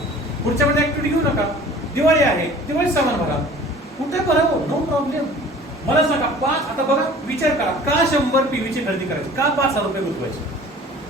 पुढच्या महिन्यात ऍक्टिव्हिटी घेऊ नका. दिवाळी आहे, दिवाळी सामान भरा, कुठे भरा, नो प्रॉब्लेम. मला सांगा, 5, आता बघा विचार करा, का 100 PVची खरेदी करायची, का 5,000 रुपये गुंतवायचे,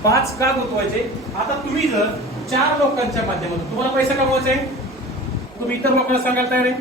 5 का गुंतवायचे? आता तुम्ही जर 4 लोकांच्या माध्यमातून तुम्हाला पैसा कमवायचा आहे, तुम्ही इतर लोकांना सांगायला तयार आहे?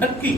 नक्की.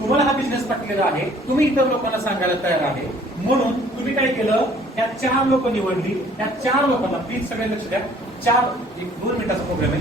तुम्हाला हा बिझनेस पटलेला आहे, तुम्ही इतर लोकांना सांगायला तयार आहे, म्हणून तुम्ही काय केलं, ह्या 4 लोक निवडली. त्या 4 लोकांना, प्लीज सगळे लक्ष द्या, 2 मिनिटाचा प्रोग्राम आहे.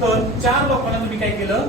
तर 4 लोकांना तुम्ही काय केलं,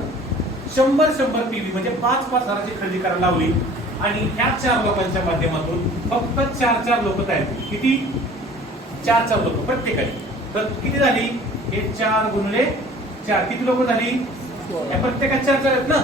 100 PV म्हणजे 5-5 हजाराची खरेदी करायला लावली. आणि ह्या 4 लोकांच्या माध्यमातून फक्त 4 लोक तयार केली. किती? 4 लोक प्रत्येकाने. तर किती झाली? हे 4 गुणिले 4 किती लोक झाली? प्रत्येकात 4 आहेत ना,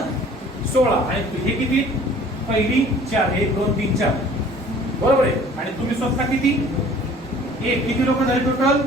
16. आणि हे किती? पहिली 4, 1 2 3 4, बरोबर आहे. आणि तुम्ही स्वतः किती? 1. किती लोक झाले टोटल?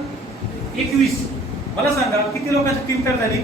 21. मला सांगा, किती लोकांची टीम तयार झाली?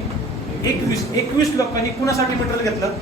21 लोकांनी कुणासाठी मटेरियल घेतलं?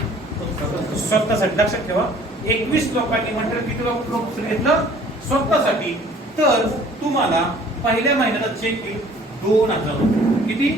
स्वतःसाठी. लक्षात ठेवा, 21 लोकांनी मटेरियल किती लोक घेतलं स्वतःसाठी, तर तुम्हाला पहिल्या महिन्याला चेक येईल 2000 रुपये. किती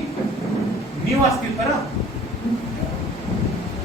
न्यू असतील बरं,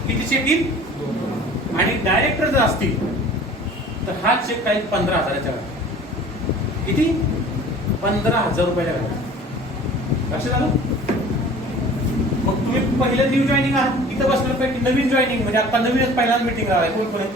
किती चेक येईल? आणि डायरेक्टर जर असतील तर हा चेक काही 15,000च्या घरात. किती? 15,000 रुपयाच्या घरात. लक्षात आलं? मग तुम्ही पहिलं न्यू जॉईनिंग आहात, इथं बसण्यापैकी नवीन जॉईनिंग म्हणजे आता नवीनच पहिल्यांदा मीटिंग आहे. कोण कोण आहे?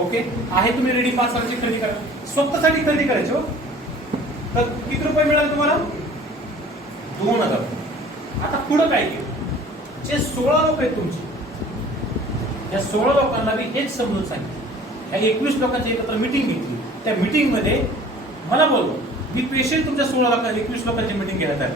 ओके आहे, तुम्ही रेडी 5 लाखाची खरेदी करा, स्वतःसाठी खरेदी करायची हो. तर किती रुपये मिळाले तुम्हाला? 2000. आता पुढं काय केलं? जे 16 लोक आहेत तुमची, या 16 लोकांना मी हेच समजून सांगितलं. या 21 लोकांची एकत्र मीटिंग घेतली. त्या मीटिंग मध्ये मला बोललो, मी पेशंट तुमच्या 16 लोकांची 21 लोकांची मीटिंग घेण्यात आली.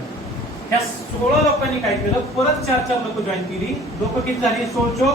ह्या 16 लोकांनी काय केलं, परत 4 लोक जॉईन केली. लोक किती झाली? 16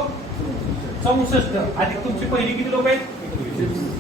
64 अधिक तुमची पहिली किती लोक आहेत?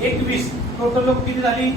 21. टोटल लोक किती झाली?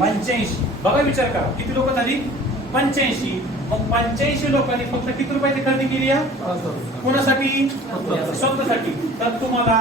85. बघा विचार करा, किती लोक झाली? 85. मग 85 लोकांनी फक्त किती रुपयाची खरेदी केली? कोणासाठी? स्वतःसाठी. तर तुम्हाला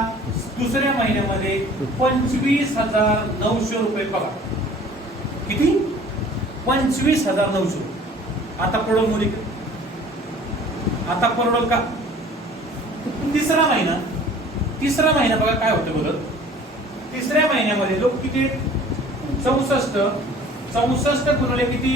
दुसऱ्या महिन्यामध्ये 25,900 रुपये पगार. किती? 25,900. आता पडोल मुली, आता पडोल का? तिसरा महिना बघा काय होतं बोलत. तिसऱ्या महिन्यामध्ये लोक किती? 64 गुणिले किती?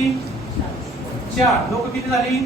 4. लोक किती झाली?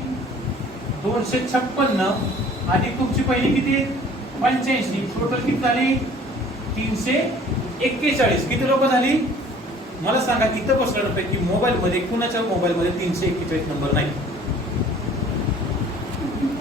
256. अधिक तुमची पहिली किती? 85. टोटल किती झाली? 341. किती लोक झाली? मला सांगा, इथं बसल्यापैकी मोबाईल मध्ये कुणाच्या मोबाईल मध्ये 341 नंबर नाही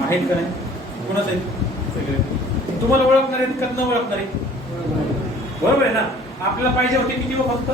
आहेत का? नाही. कुणाच आहेत? तुम्हाला ओळखणार आहेत का न ओळखणार आहे? बरोबर आहे ना. आपल्याला पाहिजे होते किती? फक्त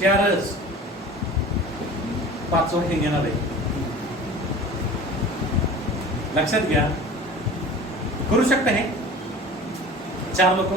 4च. 5 हे घेणार आहे. लक्षात घ्या, करू शकता हे 4 लोक.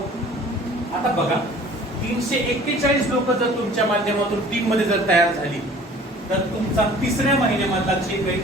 आता बघा, 341 लोक जर तुमच्या माध्यमातून टीम मध्ये जर तयार झाली, तर तुमचा तिसऱ्या महिन्यामधला चेक आहे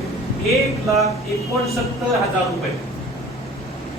1,69,000 रुपये.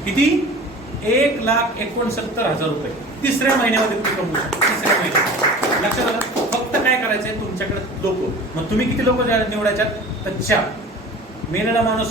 किती? 1,69,000 रुपये तिसऱ्या महिन्यामध्ये तुम्ही कमवू शकता. तिसऱ्या महिन्यात. लक्षात आलं? फक्त काय करायचंय, तुमच्याकडे लोक, मग तुम्ही किती लोक निवडायच्यात? तर 4. मेलेला माणूस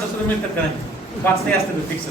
सुद्धा मिळतात का? नाही. 5 नाही असतात फिक्स.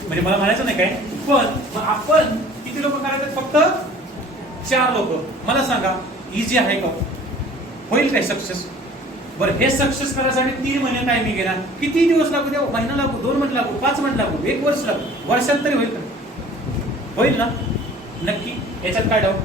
म्हणजे मला म्हणायचं नाही काय, पण मग आपण किती लोक करायचे? फक्त 4 लोक. मला सांगा, इझी आहे का? होईल काय सक्सेस? बरं, हे सक्सेस करायसाठी 3 महिने टायमिंग घेणार. किती दिवस लागू द्या? महिना लागू, 2 महिने लागू, 5 महिने लागू, 1 वर्ष लागू, वर्षात तरी होईल का? होईल ना? नक्की. याच्यात काय डाऊट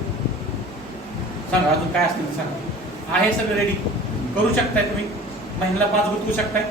सांगा, अजून काय असतील सांगा. आहे सगळं रेडी, करू शकताय तुम्ही. महिन्याला 5 गुंतवू शकताय.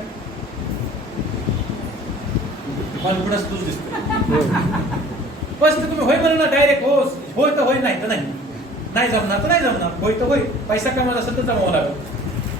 कॉन्फिडन्स तूच दिसतो. बस तुम्ही होय म्हणा डायरेक्ट. होय तर होय, नाही तर नाही. नाही जमणार तर नाही जमणार. होय तर होय. पैसा कमवायचा असेल तर जमावा लागेल,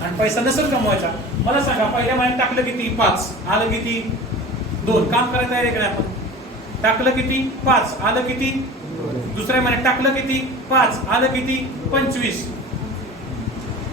आणि पैसा नसेल कमवायचा. मला सांगा, पहिल्या महिन्यात टाकलं किती? 5. आलं किती? 2. काम करायला तयार आहे का आपण? टाकलं किती? 5. आलं किती? दुसऱ्या महिन्यात टाकलं किती? 5. आलं किती? 25.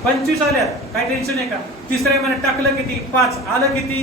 25 आल्यात, काय टेन्शन आहे का? तिसऱ्या महिन्यात टाकलं किती? 5. आलं किती?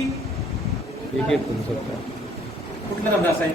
कुठलं धंदा असा आहे?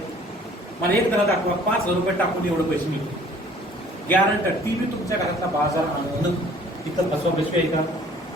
मला एक धंदा दाखवा, 5,000 रुपये टाकून एवढं पैसे मिळतो. गॅरंटेड. ती बी तुमच्या घरातला बाजार आणून तिथं फसवा बसवी आहे का?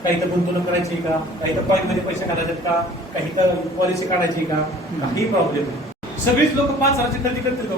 काही तर गुंतवणूक करायची आहे का? काही तर कॉइन मध्ये पैसे काढायचे का? काही तर पॉलिसी काढायची का? काही प्रॉब्लेम नाही. सगळीच लोक 5,000ची खरेदी करतील का?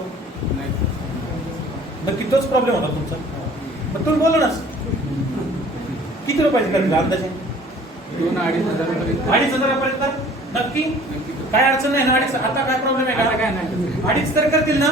नक्की तोच प्रॉब्लेम होता तुमचा. मग तुम्ही बोला ना, किती रुपयाची खरेदी अंदाजे? 2,500-2,500 नक्की. काय अडचण नाही ना? 2,500. आता काय प्रॉब्लेम आहे का? काय नाही. 2,500 तर करतील ना?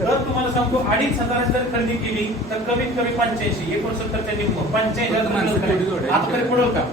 तर तुम्हाला सांगतो, 2,500 जर खरेदी केली तर कमीत कमी 85. 69 च्या निम्म 85,000 आता तरी पडेल का?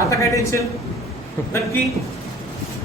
आता काय टेन्शन? नक्की.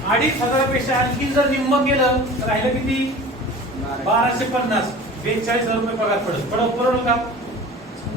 2,500 पेक्षा आणखी जर निम्म गेलं तर राहिलं किती? 1,250. 42,000 रुपये पगार पडेल का?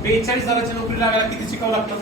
42,000ची नोकरी लागायला किती शिकावं लागतं?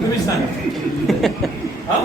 तुम्ही सांगा. हा?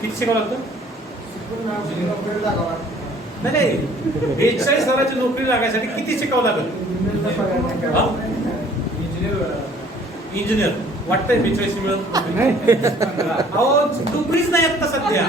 किती शिकावं लागतं? नाही, 42,000ची नोकरी लागायसाठी किती शिकावं लागेल? इंजिनियर. वाटतंय 42 मिळत अहो नोकरीच नाही आता सध्या.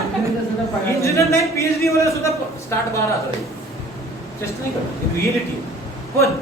इंजिनियर नाही पीएचडी वाला सुद्धा स्टार्ट 12,000 आहे. चेष्टा नाही करत, रिअलिटी. पण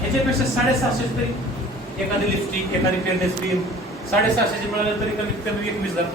ह्याच्यापेक्षा 750 तरी एखादी लिपस्टिक एखादी फेअरनेस क्रीम 750 मिळालं तरी कमीत कमी 21,000.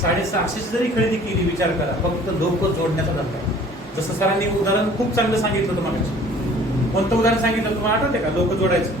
750 जरी खरेदी केली विचार करा, फक्त लोक जोडण्याचा धंदा आहे. जसं सरांनी उदाहरण खूप चांगलं सांगितलं होतं मागाशी. कोणतं उदाहरण सांगितलं तुम्हाला आठवते का? लोक जोडायचं.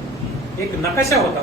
एक नकाशा होता,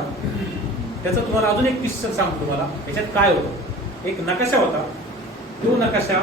त्याचा तुम्हाला अजून एक किस्सा सांगतो तुम्हाला. याच्यात काय होतं, एक नकाशा होता. तो नकाशा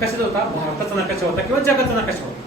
कशाचा होता? भारताचा नकाशा होता किंवा जगाचा नकाशा होता,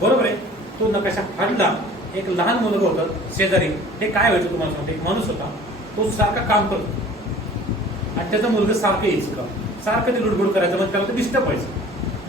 बरोबर आहे. तो नकाशा फाडला. एक लहान मुलगा होतं शेजारी. ते काय व्हायचं तुम्हाला सांगतो, एक माणूस होता, तो सारखा काम करतो आणि त्याचा मुलगा सारखं यायचं का, सारखं ते लुडबुड करायचं, मग त्याला डिस्टर्ब व्हायचं.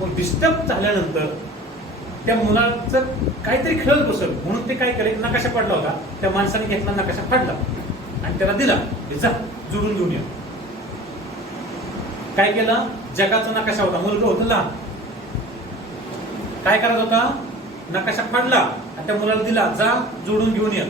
मग डिस्टर्ब झाल्यानंतर त्या मुलाचं काहीतरी खेळत बसलं म्हणून ते काय केलं, नकाशा पडला होता, त्या माणसाने घेतला नकाशा फाडला आणि त्याला दिला, जा जोडून घेऊन या. काय केलं, जगाचा नकाशा होता, मुलगा होता लहान, काय करत होता, नकाशा फाडला आणि त्या मुलाला दिला, जा जोडून घेऊन या.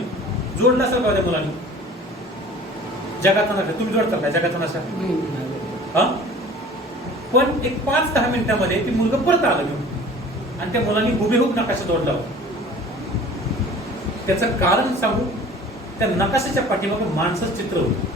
जोडला असेल का त्या मुलाने जगाचा नकाशा? तुम्ही जोडता काय जगाचा नकाशा? हा, पण एक 5-10 मिनिटांमध्ये ती मुलगा परत आला घेऊन आणि त्या मुलांनी हुबेहूब नकाशा जोडला होता. त्याचं कारण सांगू, त्या नकाशाच्या पाठीमागे माणसाचं चित्र होतं.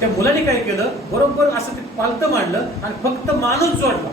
त्या मुलाने काय केलं, बरोबर असं ते पालतं मांडलं आणि फक्त माणूस जोडला.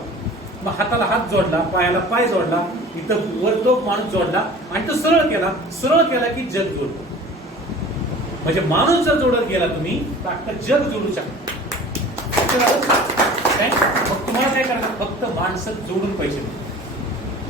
मग हाताला हात जोडला, पायाला पाय जोडला, इथं वर तो माणूस जोडला आणि तो सरळ केला की जग जोडलं. म्हणजे माणूस जर जोडत गेला तुम्ही तर अख्खं जग जोडू शकता. मग तुम्हाला काय करायचं, फक्त माणसं जोडून पैसे द्या.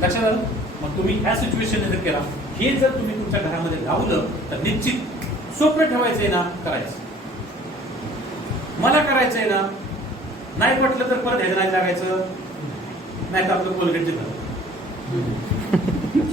लक्षात आलं? मग तुम्ही ह्या सिच्युएशन जर केला, हे जर तुम्ही तुमच्या घरामध्ये लावलं तर निश्चित स्वप्न ठेवायचंय ना, करायचं. मला करायचंय ना, नाही वाटलं तर परत ह्याचं नाही लागायचं, नाही तर आपलं कोलगेट जिथं.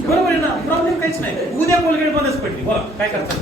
बरोबर आहे ना, प्रॉब्लेम काहीच नाही. उद्या कोलगेट बंदच पडली, बोला काय करतात,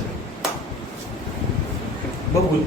बघू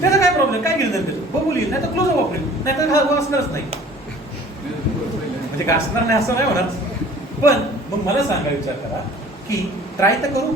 त्याचा काय प्रॉब्लेम, काय केलं त्याचं, बघू येईल, नाही तर क्लोज वापरेल, नाही तर असणारच नाही. म्हणजे घासणार नाही असं नाही होणार. पण मग मला सांगा, विचार करा की ट्राय तर करू,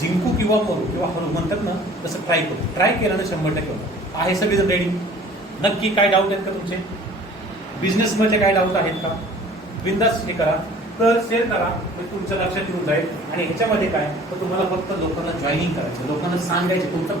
जिंकू किंवा मरू किंवा हरू म्हणतात ना, तसं ट्राय करू. ट्राय केल्यानं 100% होतं. आहे सगळेजण रेडी? नक्की काय डाऊट आहेत का तुमचे? बिझनेसमध्ये काय डाऊट आहेत का? बिंदास हे करा, तर शेअर करा, म्हणजे तुमच्या लक्षात येऊन जाईल. आणि ह्याच्यामध्ये काय, तर तुम्हाला फक्त लोकांना जॉईनिंग करायचं, लोकांना सांगायचं, तुमचा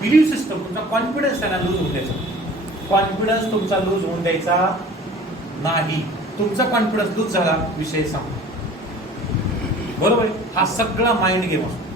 बिलीव्ह सिस्टम, तुमचा कॉन्फिडन्स त्यांना लूज होऊन द्यायचा. कॉन्फिडन्स तुमचा लूज होऊन द्यायचा नाही. तुमचा कॉन्फिडन्स लूज झाला, विषय सांग, बरोबर आहे. हा सगळा माइंड गेम असतो.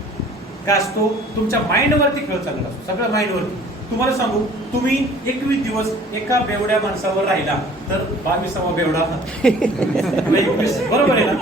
काय असतो, तुमच्या माइंडवरती खेळ चालला असतो, सगळ्या माइंडवरती. तुम्हाला सांगू, तुम्ही 21 दिवस एका बेवड्या माणसावर राहिला तर 22वा बेवडा 21, बरोबर आहे ना.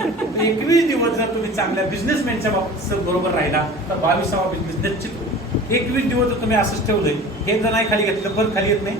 21 दिवस जर तुम्ही चांगल्या बिझनेसमॅनच्या बरोबर राहिला तर 22वा बिझनेस निश्चित होईल. 21 दिवस जर तुम्ही असंच ठेवलंय, हे जर नाही खाली घेतलं, परत खाली येत नाही.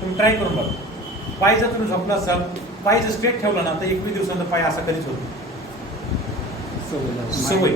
तुम्ही ट्राय करून बघा. पाय जर तुम्ही झोपला असाल, पाय जर स्ट्रेट ठेवला ना, तर 21 दिवसांचा पाय असा कधीच होतो. सवय,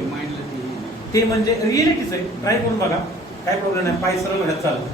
ते म्हणजे रिअलिटीच आहे. ट्राय करून बघा, काय प्रॉब्लेम नाही, पाय सरळ घडत चालत.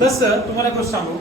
तसं तुम्हाला गोष्ट सांगू,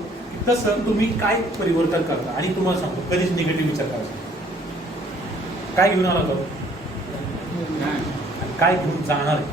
तसं तुम्ही काय परिवर्तन करता. आणि तुम्हाला सांगतो, कधीच निगेटिव्ह विचार करायचा. काय घेऊन आला होता, काय घेऊन जाणार आहे,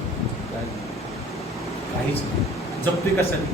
काहीच नाही. जपते कशासाठी,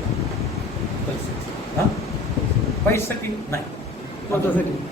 पैशासाठी नाही,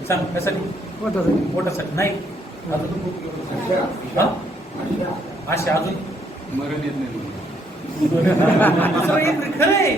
सांग कशासाठी, पोटासाठी नाही, अशा अजून मरण येत नाही. खरंय.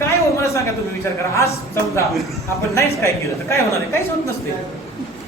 काय हो, मला सांगा, तुम्ही विचार करा, आज समजा आपण नाहीच काय केलं तर काय होणार आहे? काहीच होत नसते,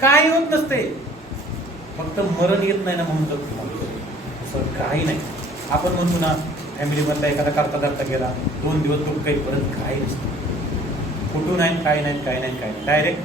काय होत नसते. फक्त मरण येत नाही ना म्हणून जगतो, काही नाही. आपण म्हणतो ना, फॅमिलीमधला एखादा करता धरता गेला, 2 दिवस दुःख, काही परत काही नसतं. कुठून नाही, काय नाही, डायरेक्ट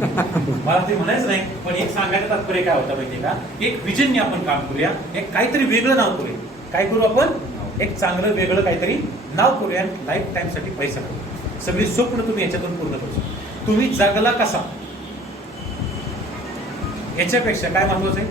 मला ते म्हणायचं नाही. पण एक सांगायचं तात्पर्य काय होतं माहितीये का, एक विजनने आपण काम करूया, एक काहीतरी वेगळं नाव करूया. काय करू आपण, एक चांगलं वेगळं काहीतरी नाव करूया, लाईफ टाइम साठी पैसा करू. सगळी स्वप्न तुम्ही याच्यातून पूर्ण करू शकता. तुम्ही जगला कसा, याच्यापेक्षा काय महत्वाचं आहे?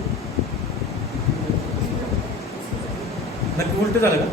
नक्की उलट झालं का?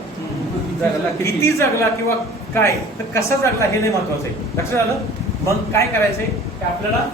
जगला किती जगला किंवा काय, तर कसा जगला हे नाही महत्वाचं आहे. लक्षात आलं? मग काय करायचंय, की आपल्याला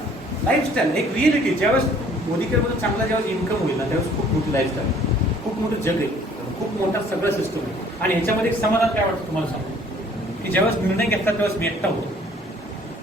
लाईफस्टाईल, एक रिअलिटी, ज्यावेळेस मोदीकेअरमध्ये चांगला जेव्हा इन्कम होईल ना त्यावेळेस खूप मोठी लाईफस्टाईल, खूप मोठं जग आहे, खूप मोठा सगळं सिस्टम आहे. आणि ह्याच्यामध्ये एक समाधान काय वाटतं तुम्हाला सांगतो, की ज्यावेळेस निर्णय घेतला त्यावेळेस मी एकटा होतो.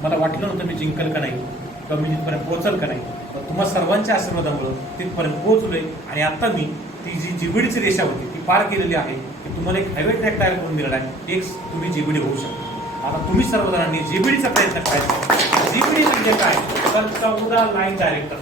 मला वाटलं नव्हतं मी जिंकल का नाही किंवा मी जिथपर्यंत पोहोचल का नाही. पण तुम्हा सर्वांच्या आशीर्वादामुळे तिथपर्यंत पोहोचलोय. आणि आता मी ती जी जीबीडीची रेषा होती ती पार केलेली आहे. की तुम्हाला एक हायवे ट्रॅक तयार करून दिलेला आहे, एक तुम्ही जीबीडी होऊ शकता. आता तुम्ही सर्वजणांनी जीबीडीचा प्रयत्न करायचा. जीबीडी म्हणजे काय, तर 14 लाईन डायरेक्टर,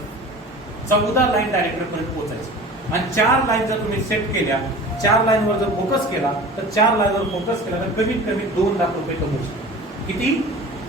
14 लाईन डायरेक्टर पर्यंत पोहोचायचं. आणि 4 लाईन जर तुम्ही सेट केल्या, 4 लाईनवर जर फोकस केला, तर 4 लाईनवर फोकस केला तर कमीत कमी 2 लाख रुपये कमवू शकता. किती?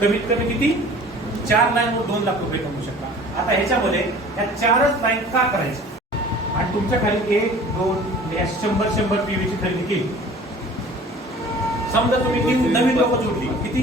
कमीत कमी किती? 4 लाईनवर 2 लाख रुपये कमवू शकता. आता ह्याच्यामध्ये या 4च लाईन का करायच्या, आणि तुमच्या खाली 1, 2, 100 पीव्हीची खरेदी केली. समजा तुम्ही 3 नवीन लोक जोडली, किती?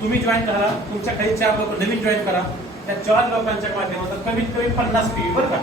तुम्ही जॉईन करा, तुमच्या खाली 4 लोक नवीन जॉईन करा. त्या 4 लोकांच्या माध्यमातून कमीत कमी 50 पीव्ही, बरं का?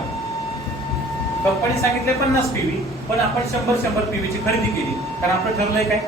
कंपनी सांगितले 50 पीव्ही, पण आपण 100 पीव्हीची खरेदी केली. कारण आपण ठरलंय काय,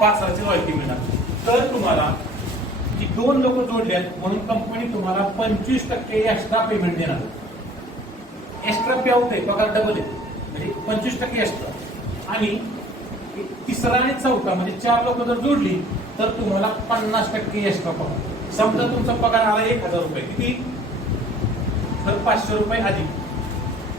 5,000ची रॉयल्टी मिळणार. तर तुम्हाला की 2 लोक जोडले म्हणून कंपनी तुम्हाला 25% एक्स्ट्रा पेमेंट देणार. एक्स्ट्रा पे आउट आहे, पगार डबल आहे, म्हणजे 25% एक्स्ट्रा. आणि तिसरा आणि चौथा म्हणजे 4 लोक जर जोडली तर तुम्हाला 50% एक्स्ट्रा पगार. समजा तुमचा पगार आला 1,000 रुपये, किती? तर 500 रुपये अधिक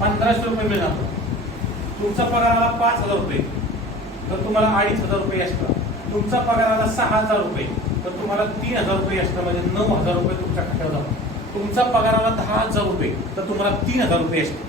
1500 रुपये मिळणार. तुमचा पगार आला 5,000 रुपये तर तुम्हाला 2,500 रुपये एक्स्ट्रा. तुमचा पगार आला 6,000 रुपये तर तुम्हाला 3,000 रुपये एक्स्ट्रा, म्हणजे 9,000 रुपये तुमच्या खात्यावर जातात. तुमचा पगार आला 10,000 रुपये तर तुम्हाला 3,000 रुपये एक्स्ट्रा,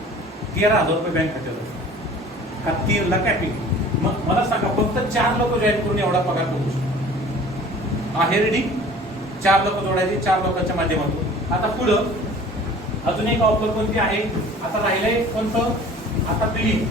13,000 रुपये बँक खात्यावर जातात. हा 3 ला कॅपिंग. मग मला सांगा, फक्त 4 लोक जॉईन करून एवढा पगार करू शकतो. आहे रेडी? 4 लोक जोडायचे, 4 लोकांच्या माध्यमातून. आता पुढं अजून एक ऑफर कोणती आहे? आता राहिलंय कोणतं? आता बिलिंग.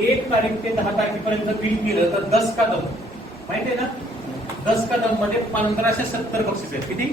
1 तारीख ते 10 तारखेपर्यंत बिल केलं तर 10 का दम, माहिती आहे ना? 10 का दम मध्ये 1570 बक्षीस आहेत. किती?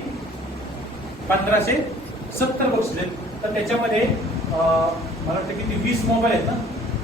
1570 बक्षीस आहेत. तर त्याच्यामध्ये मला वाटतं किती 20 मोबाईल आहेत ना?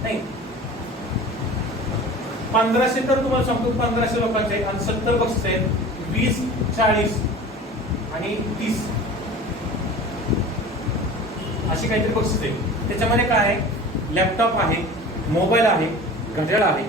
नाही, 1500 तर तुम्हाला सांगतो 1500 लोकांचे आहेत. आणि 70 बक्षीस आहेत. 20, 40 आणि 30 अशी काहीतरी बक्षीस आहे. त्याच्यामध्ये काय आहे? लॅपटॉप आहे, मोबाईल आहे, घड्याळ आहे.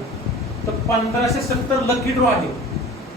तर 1570 लकी ड्रॉ आहे.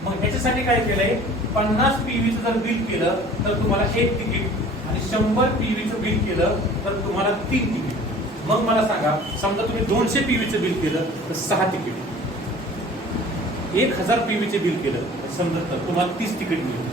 मग ह्याच्यासाठी काय केलंय, 50 पीव्हीचं जर बिल केलं तर तुम्हाला 1 तिकीट, आणि 100 पीव्हीचं बिल केलं तर तुम्हाला 3 तिकीट. मग मला सांगा, समजा तुम्ही 200 पीव्हीचं बिल केलं तर 6 तिकीट, 1000 पीव्हीचे बिल केलं समजा तर तुम्हाला 30 तिकीट मिळेल.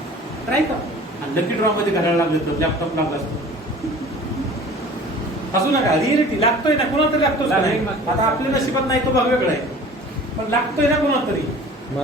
ट्राय करा. आणि लकी ड्रॉ मध्ये घड्याळ लागलं तर, लॅपटॉप लागला असतो. असू नका, रिअलिटी लागतोय ना, कोणाला तरी लागतोच का नाही? आता आपल्या नशिबात नाही तो भाग वेगळा आहे, पण लागतोय ना कोणाला तरी.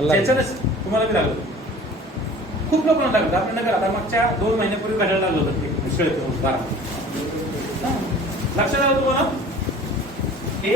त्याच्याने तुम्हाला बी लागलं. खूप लोकांना लागलं. आपल्या नगर आता मागच्या 2 महिन्यापूर्वी घड्याळ लागलं होतं शेळत 12. लक्षात आलं तुम्हाला? हे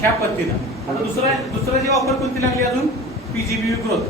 ह्या पद्धतीनं. आता दुसरं जी ऑफर कोणती लागली अजून? पीजीबीव्ही ग्रोथ.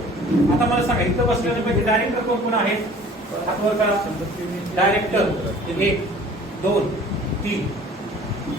आता मला सांगा, इथं बसलेल्यापैकी डायरेक्टर कोण कोण आहेत? हातवर करा. डायरेक्टर 1, 2, 3,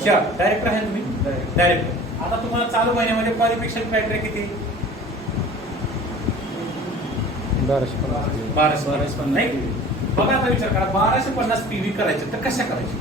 4 डायरेक्टर आहे तुम्ही? डायरेक्टर. आता तुम्हाला चालू महिन्यामध्ये क्वालिफिकेशन क्रायटेरिया किती? 1250 नाही. बघा आता विचार करा, 1250 पीव्ही करायचे तर कशा करायचे?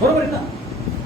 बरोबर आहे ना?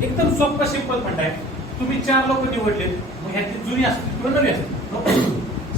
एकदम सोपा सिंपल फंड आहे. तुम्ही 4 लोक निवडले, मग ह्याची जुनी असतील किंवा नवी असतील.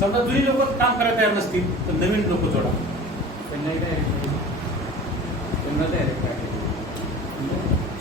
समजा जुनी लोक काम करायला तयार नसतील तर नवीन लोक जोडा.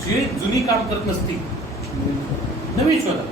जे जुनी काम करत नसतील नवीन शोधा.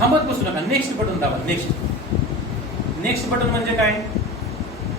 थांबत बसू नका. नेक्स्ट बटन दाबा. नेक्स्ट बटन म्हणजे काय?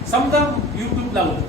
समजा युट्यूब लावलं,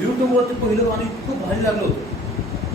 युट्यूबवरती पहिलं आणि खूप भारी लागलं होतं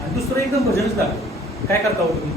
आणि दुसरं एकदम भजनच लागलं. काय करता हो तुम्ही?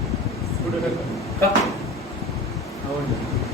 का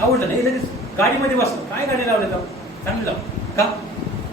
आवडलं नाही, लगेच गाडीमध्ये बसलं. काय गाडी लावले तर चांगली लाव का?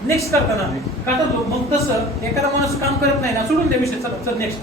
नेक्स्ट करताना का तर मग तसं एखादा माणूस काम करत नाही ना, सोडून द्या विषय. चल नेक्स्ट.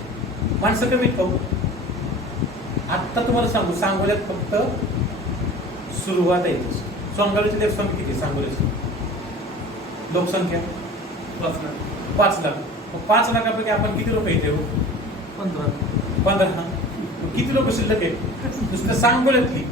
माणसं कमीत कमी. आत्ता तुम्हाला सांगू, सांगोल्यात फक्त सुरुवात आहे. सांगोल्याची लोकसंख्या किती? सांगोल्याची लोकसंख्या 5 लाख. 5 लाखापैकी आपण किती लोक येते? 15. किती लोक शिल्लक आहे? नुसतं सांगोल्यातली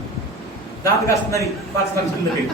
दात घासणारी 5 लाख शिल्लक आहे.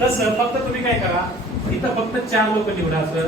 तसं फक्त तुम्ही काय करा, इथं फक्त 4 लोक निवडा. असं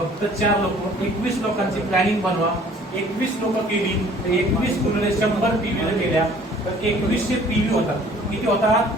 फक्त 4 लोक, 21 लोकांची प्लॅनिंग बनवा. 21 लोक केली तर 21 गुणिले 100 पीव्ही केल्या तर 2100 पीव्ही होतात. किती होतात?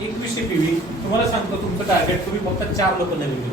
2100 पीव्ही. तुम्हाला सांगतो तुमचं टार्गेट तुम्ही फक्त 4 लोक नवीन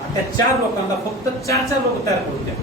आणि त्या 4 लोकांना फक्त 4 लोक तयार करून द्या.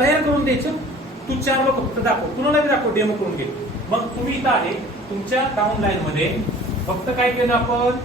तयार करून द्यायचं. तू 4 लोक फक्त दाखव, कुणाला बी दाखव, डेमो करून घे. मग तुम्ही इथं आहे तुमच्या डाऊन लाईन मध्ये फक्त काय केलं आपण,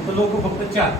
इथं लोक फक्त 4.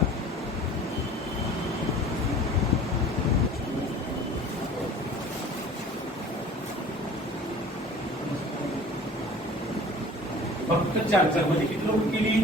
फक्त 4 मध्ये किती लोक केली?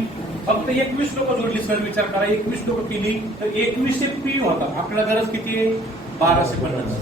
फक्त 21 लोक जोडली. सर विचार करा, 21 लोक केली तर 2100 पी होता. आपल्याला गरज किती आहे? 1250.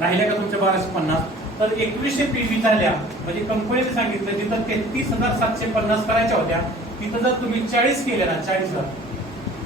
राहिल्या का तुमच्या 1250? तर 2100 पीव्ही झाल्या म्हणजे कंपनीने सांगितलं जिथं 33,750 करायच्या होत्या तिथं जर तुम्ही 40 केल्या ना, 40,000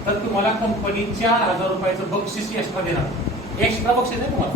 तर तुम्हाला कंपनी 4,000 रुपयाचं बक्षीस एक्स्ट्रा देणार. एक्स्ट्रा बक्षीस आहे तुम्हाला.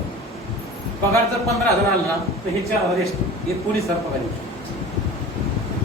पगार जर 15,000 आला ना तर हे 4,000 एक्स्ट्रा. हे 19,000 पगार येऊ शकतो.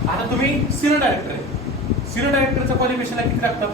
आता तुम्ही सिनियर डायरेक्टर आहे. सिनियर डायरेक्टरचं क्वालिफिकेशनला किती लागतं?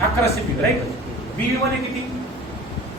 1100 पी, राईट. बीव्ही मध्ये किती?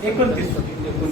29.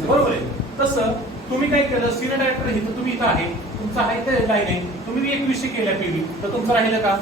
बरोबर आहे. तसं तुम्ही काय केलं, सिनियर डायरेक्टर इथं तुम्ही इथं आहे, तुमचं आहे ते लाईन आहे, तुम्ही 2100 केल्या पीव्ही तर तुमचं राहिलं का?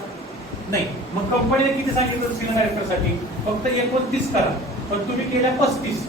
नाही. मग कंपनीने किती सांगितलं सिनियर डायरेक्टरसाठी? फक्त 29 करा. पण तुम्ही केल्या 35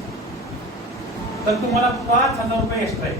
तर तुम्हाला 5,000 रुपये एक्स्ट्रा आहे.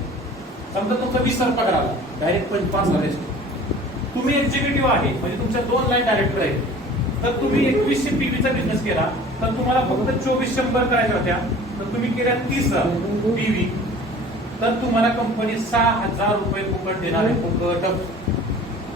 समजा तुमचा 20,000 पगार आला, डायरेक्ट 5,000 एक्स्ट्रा. तुम्ही एक्झिक्युटिव्ह आहे म्हणजे तुमच्या 2 लाईन डायरेक्टर आहेत तर तुम्ही 2100 पीव्हीचा बिझनेस केला तर तुम्हाला फक्त 2400 करायच्या होत्या तर तुम्ही केल्या 30,000 पीव्ही तर तुम्हाला कंपनी 6,000 रुपये फुकट देणार आहे. फुकट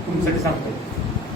तुमच्यासाठी सांगतोय.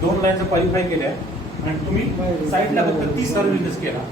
2 लाईनचं क्वालिफाय केल्या आणि तुम्ही साईडला फक्त 30,000 बिझनेस केला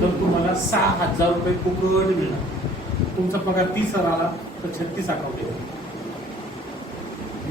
तर तुम्हाला 6,000 रुपये फुकट मिळणार. तुमचा पगार 30,000 आला तर 36 अकाउंट येईल.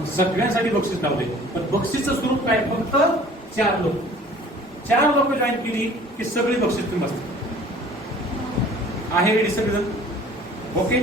सगळ्यांसाठी बक्षीस लावले पण बक्षीसचं स्वरूप काय? फक्त 4 लोक. 4 लोक जॉईन केली की सगळी बक्षीस तुम्ही बसते. आहे रेडी सगळेजण? ओके.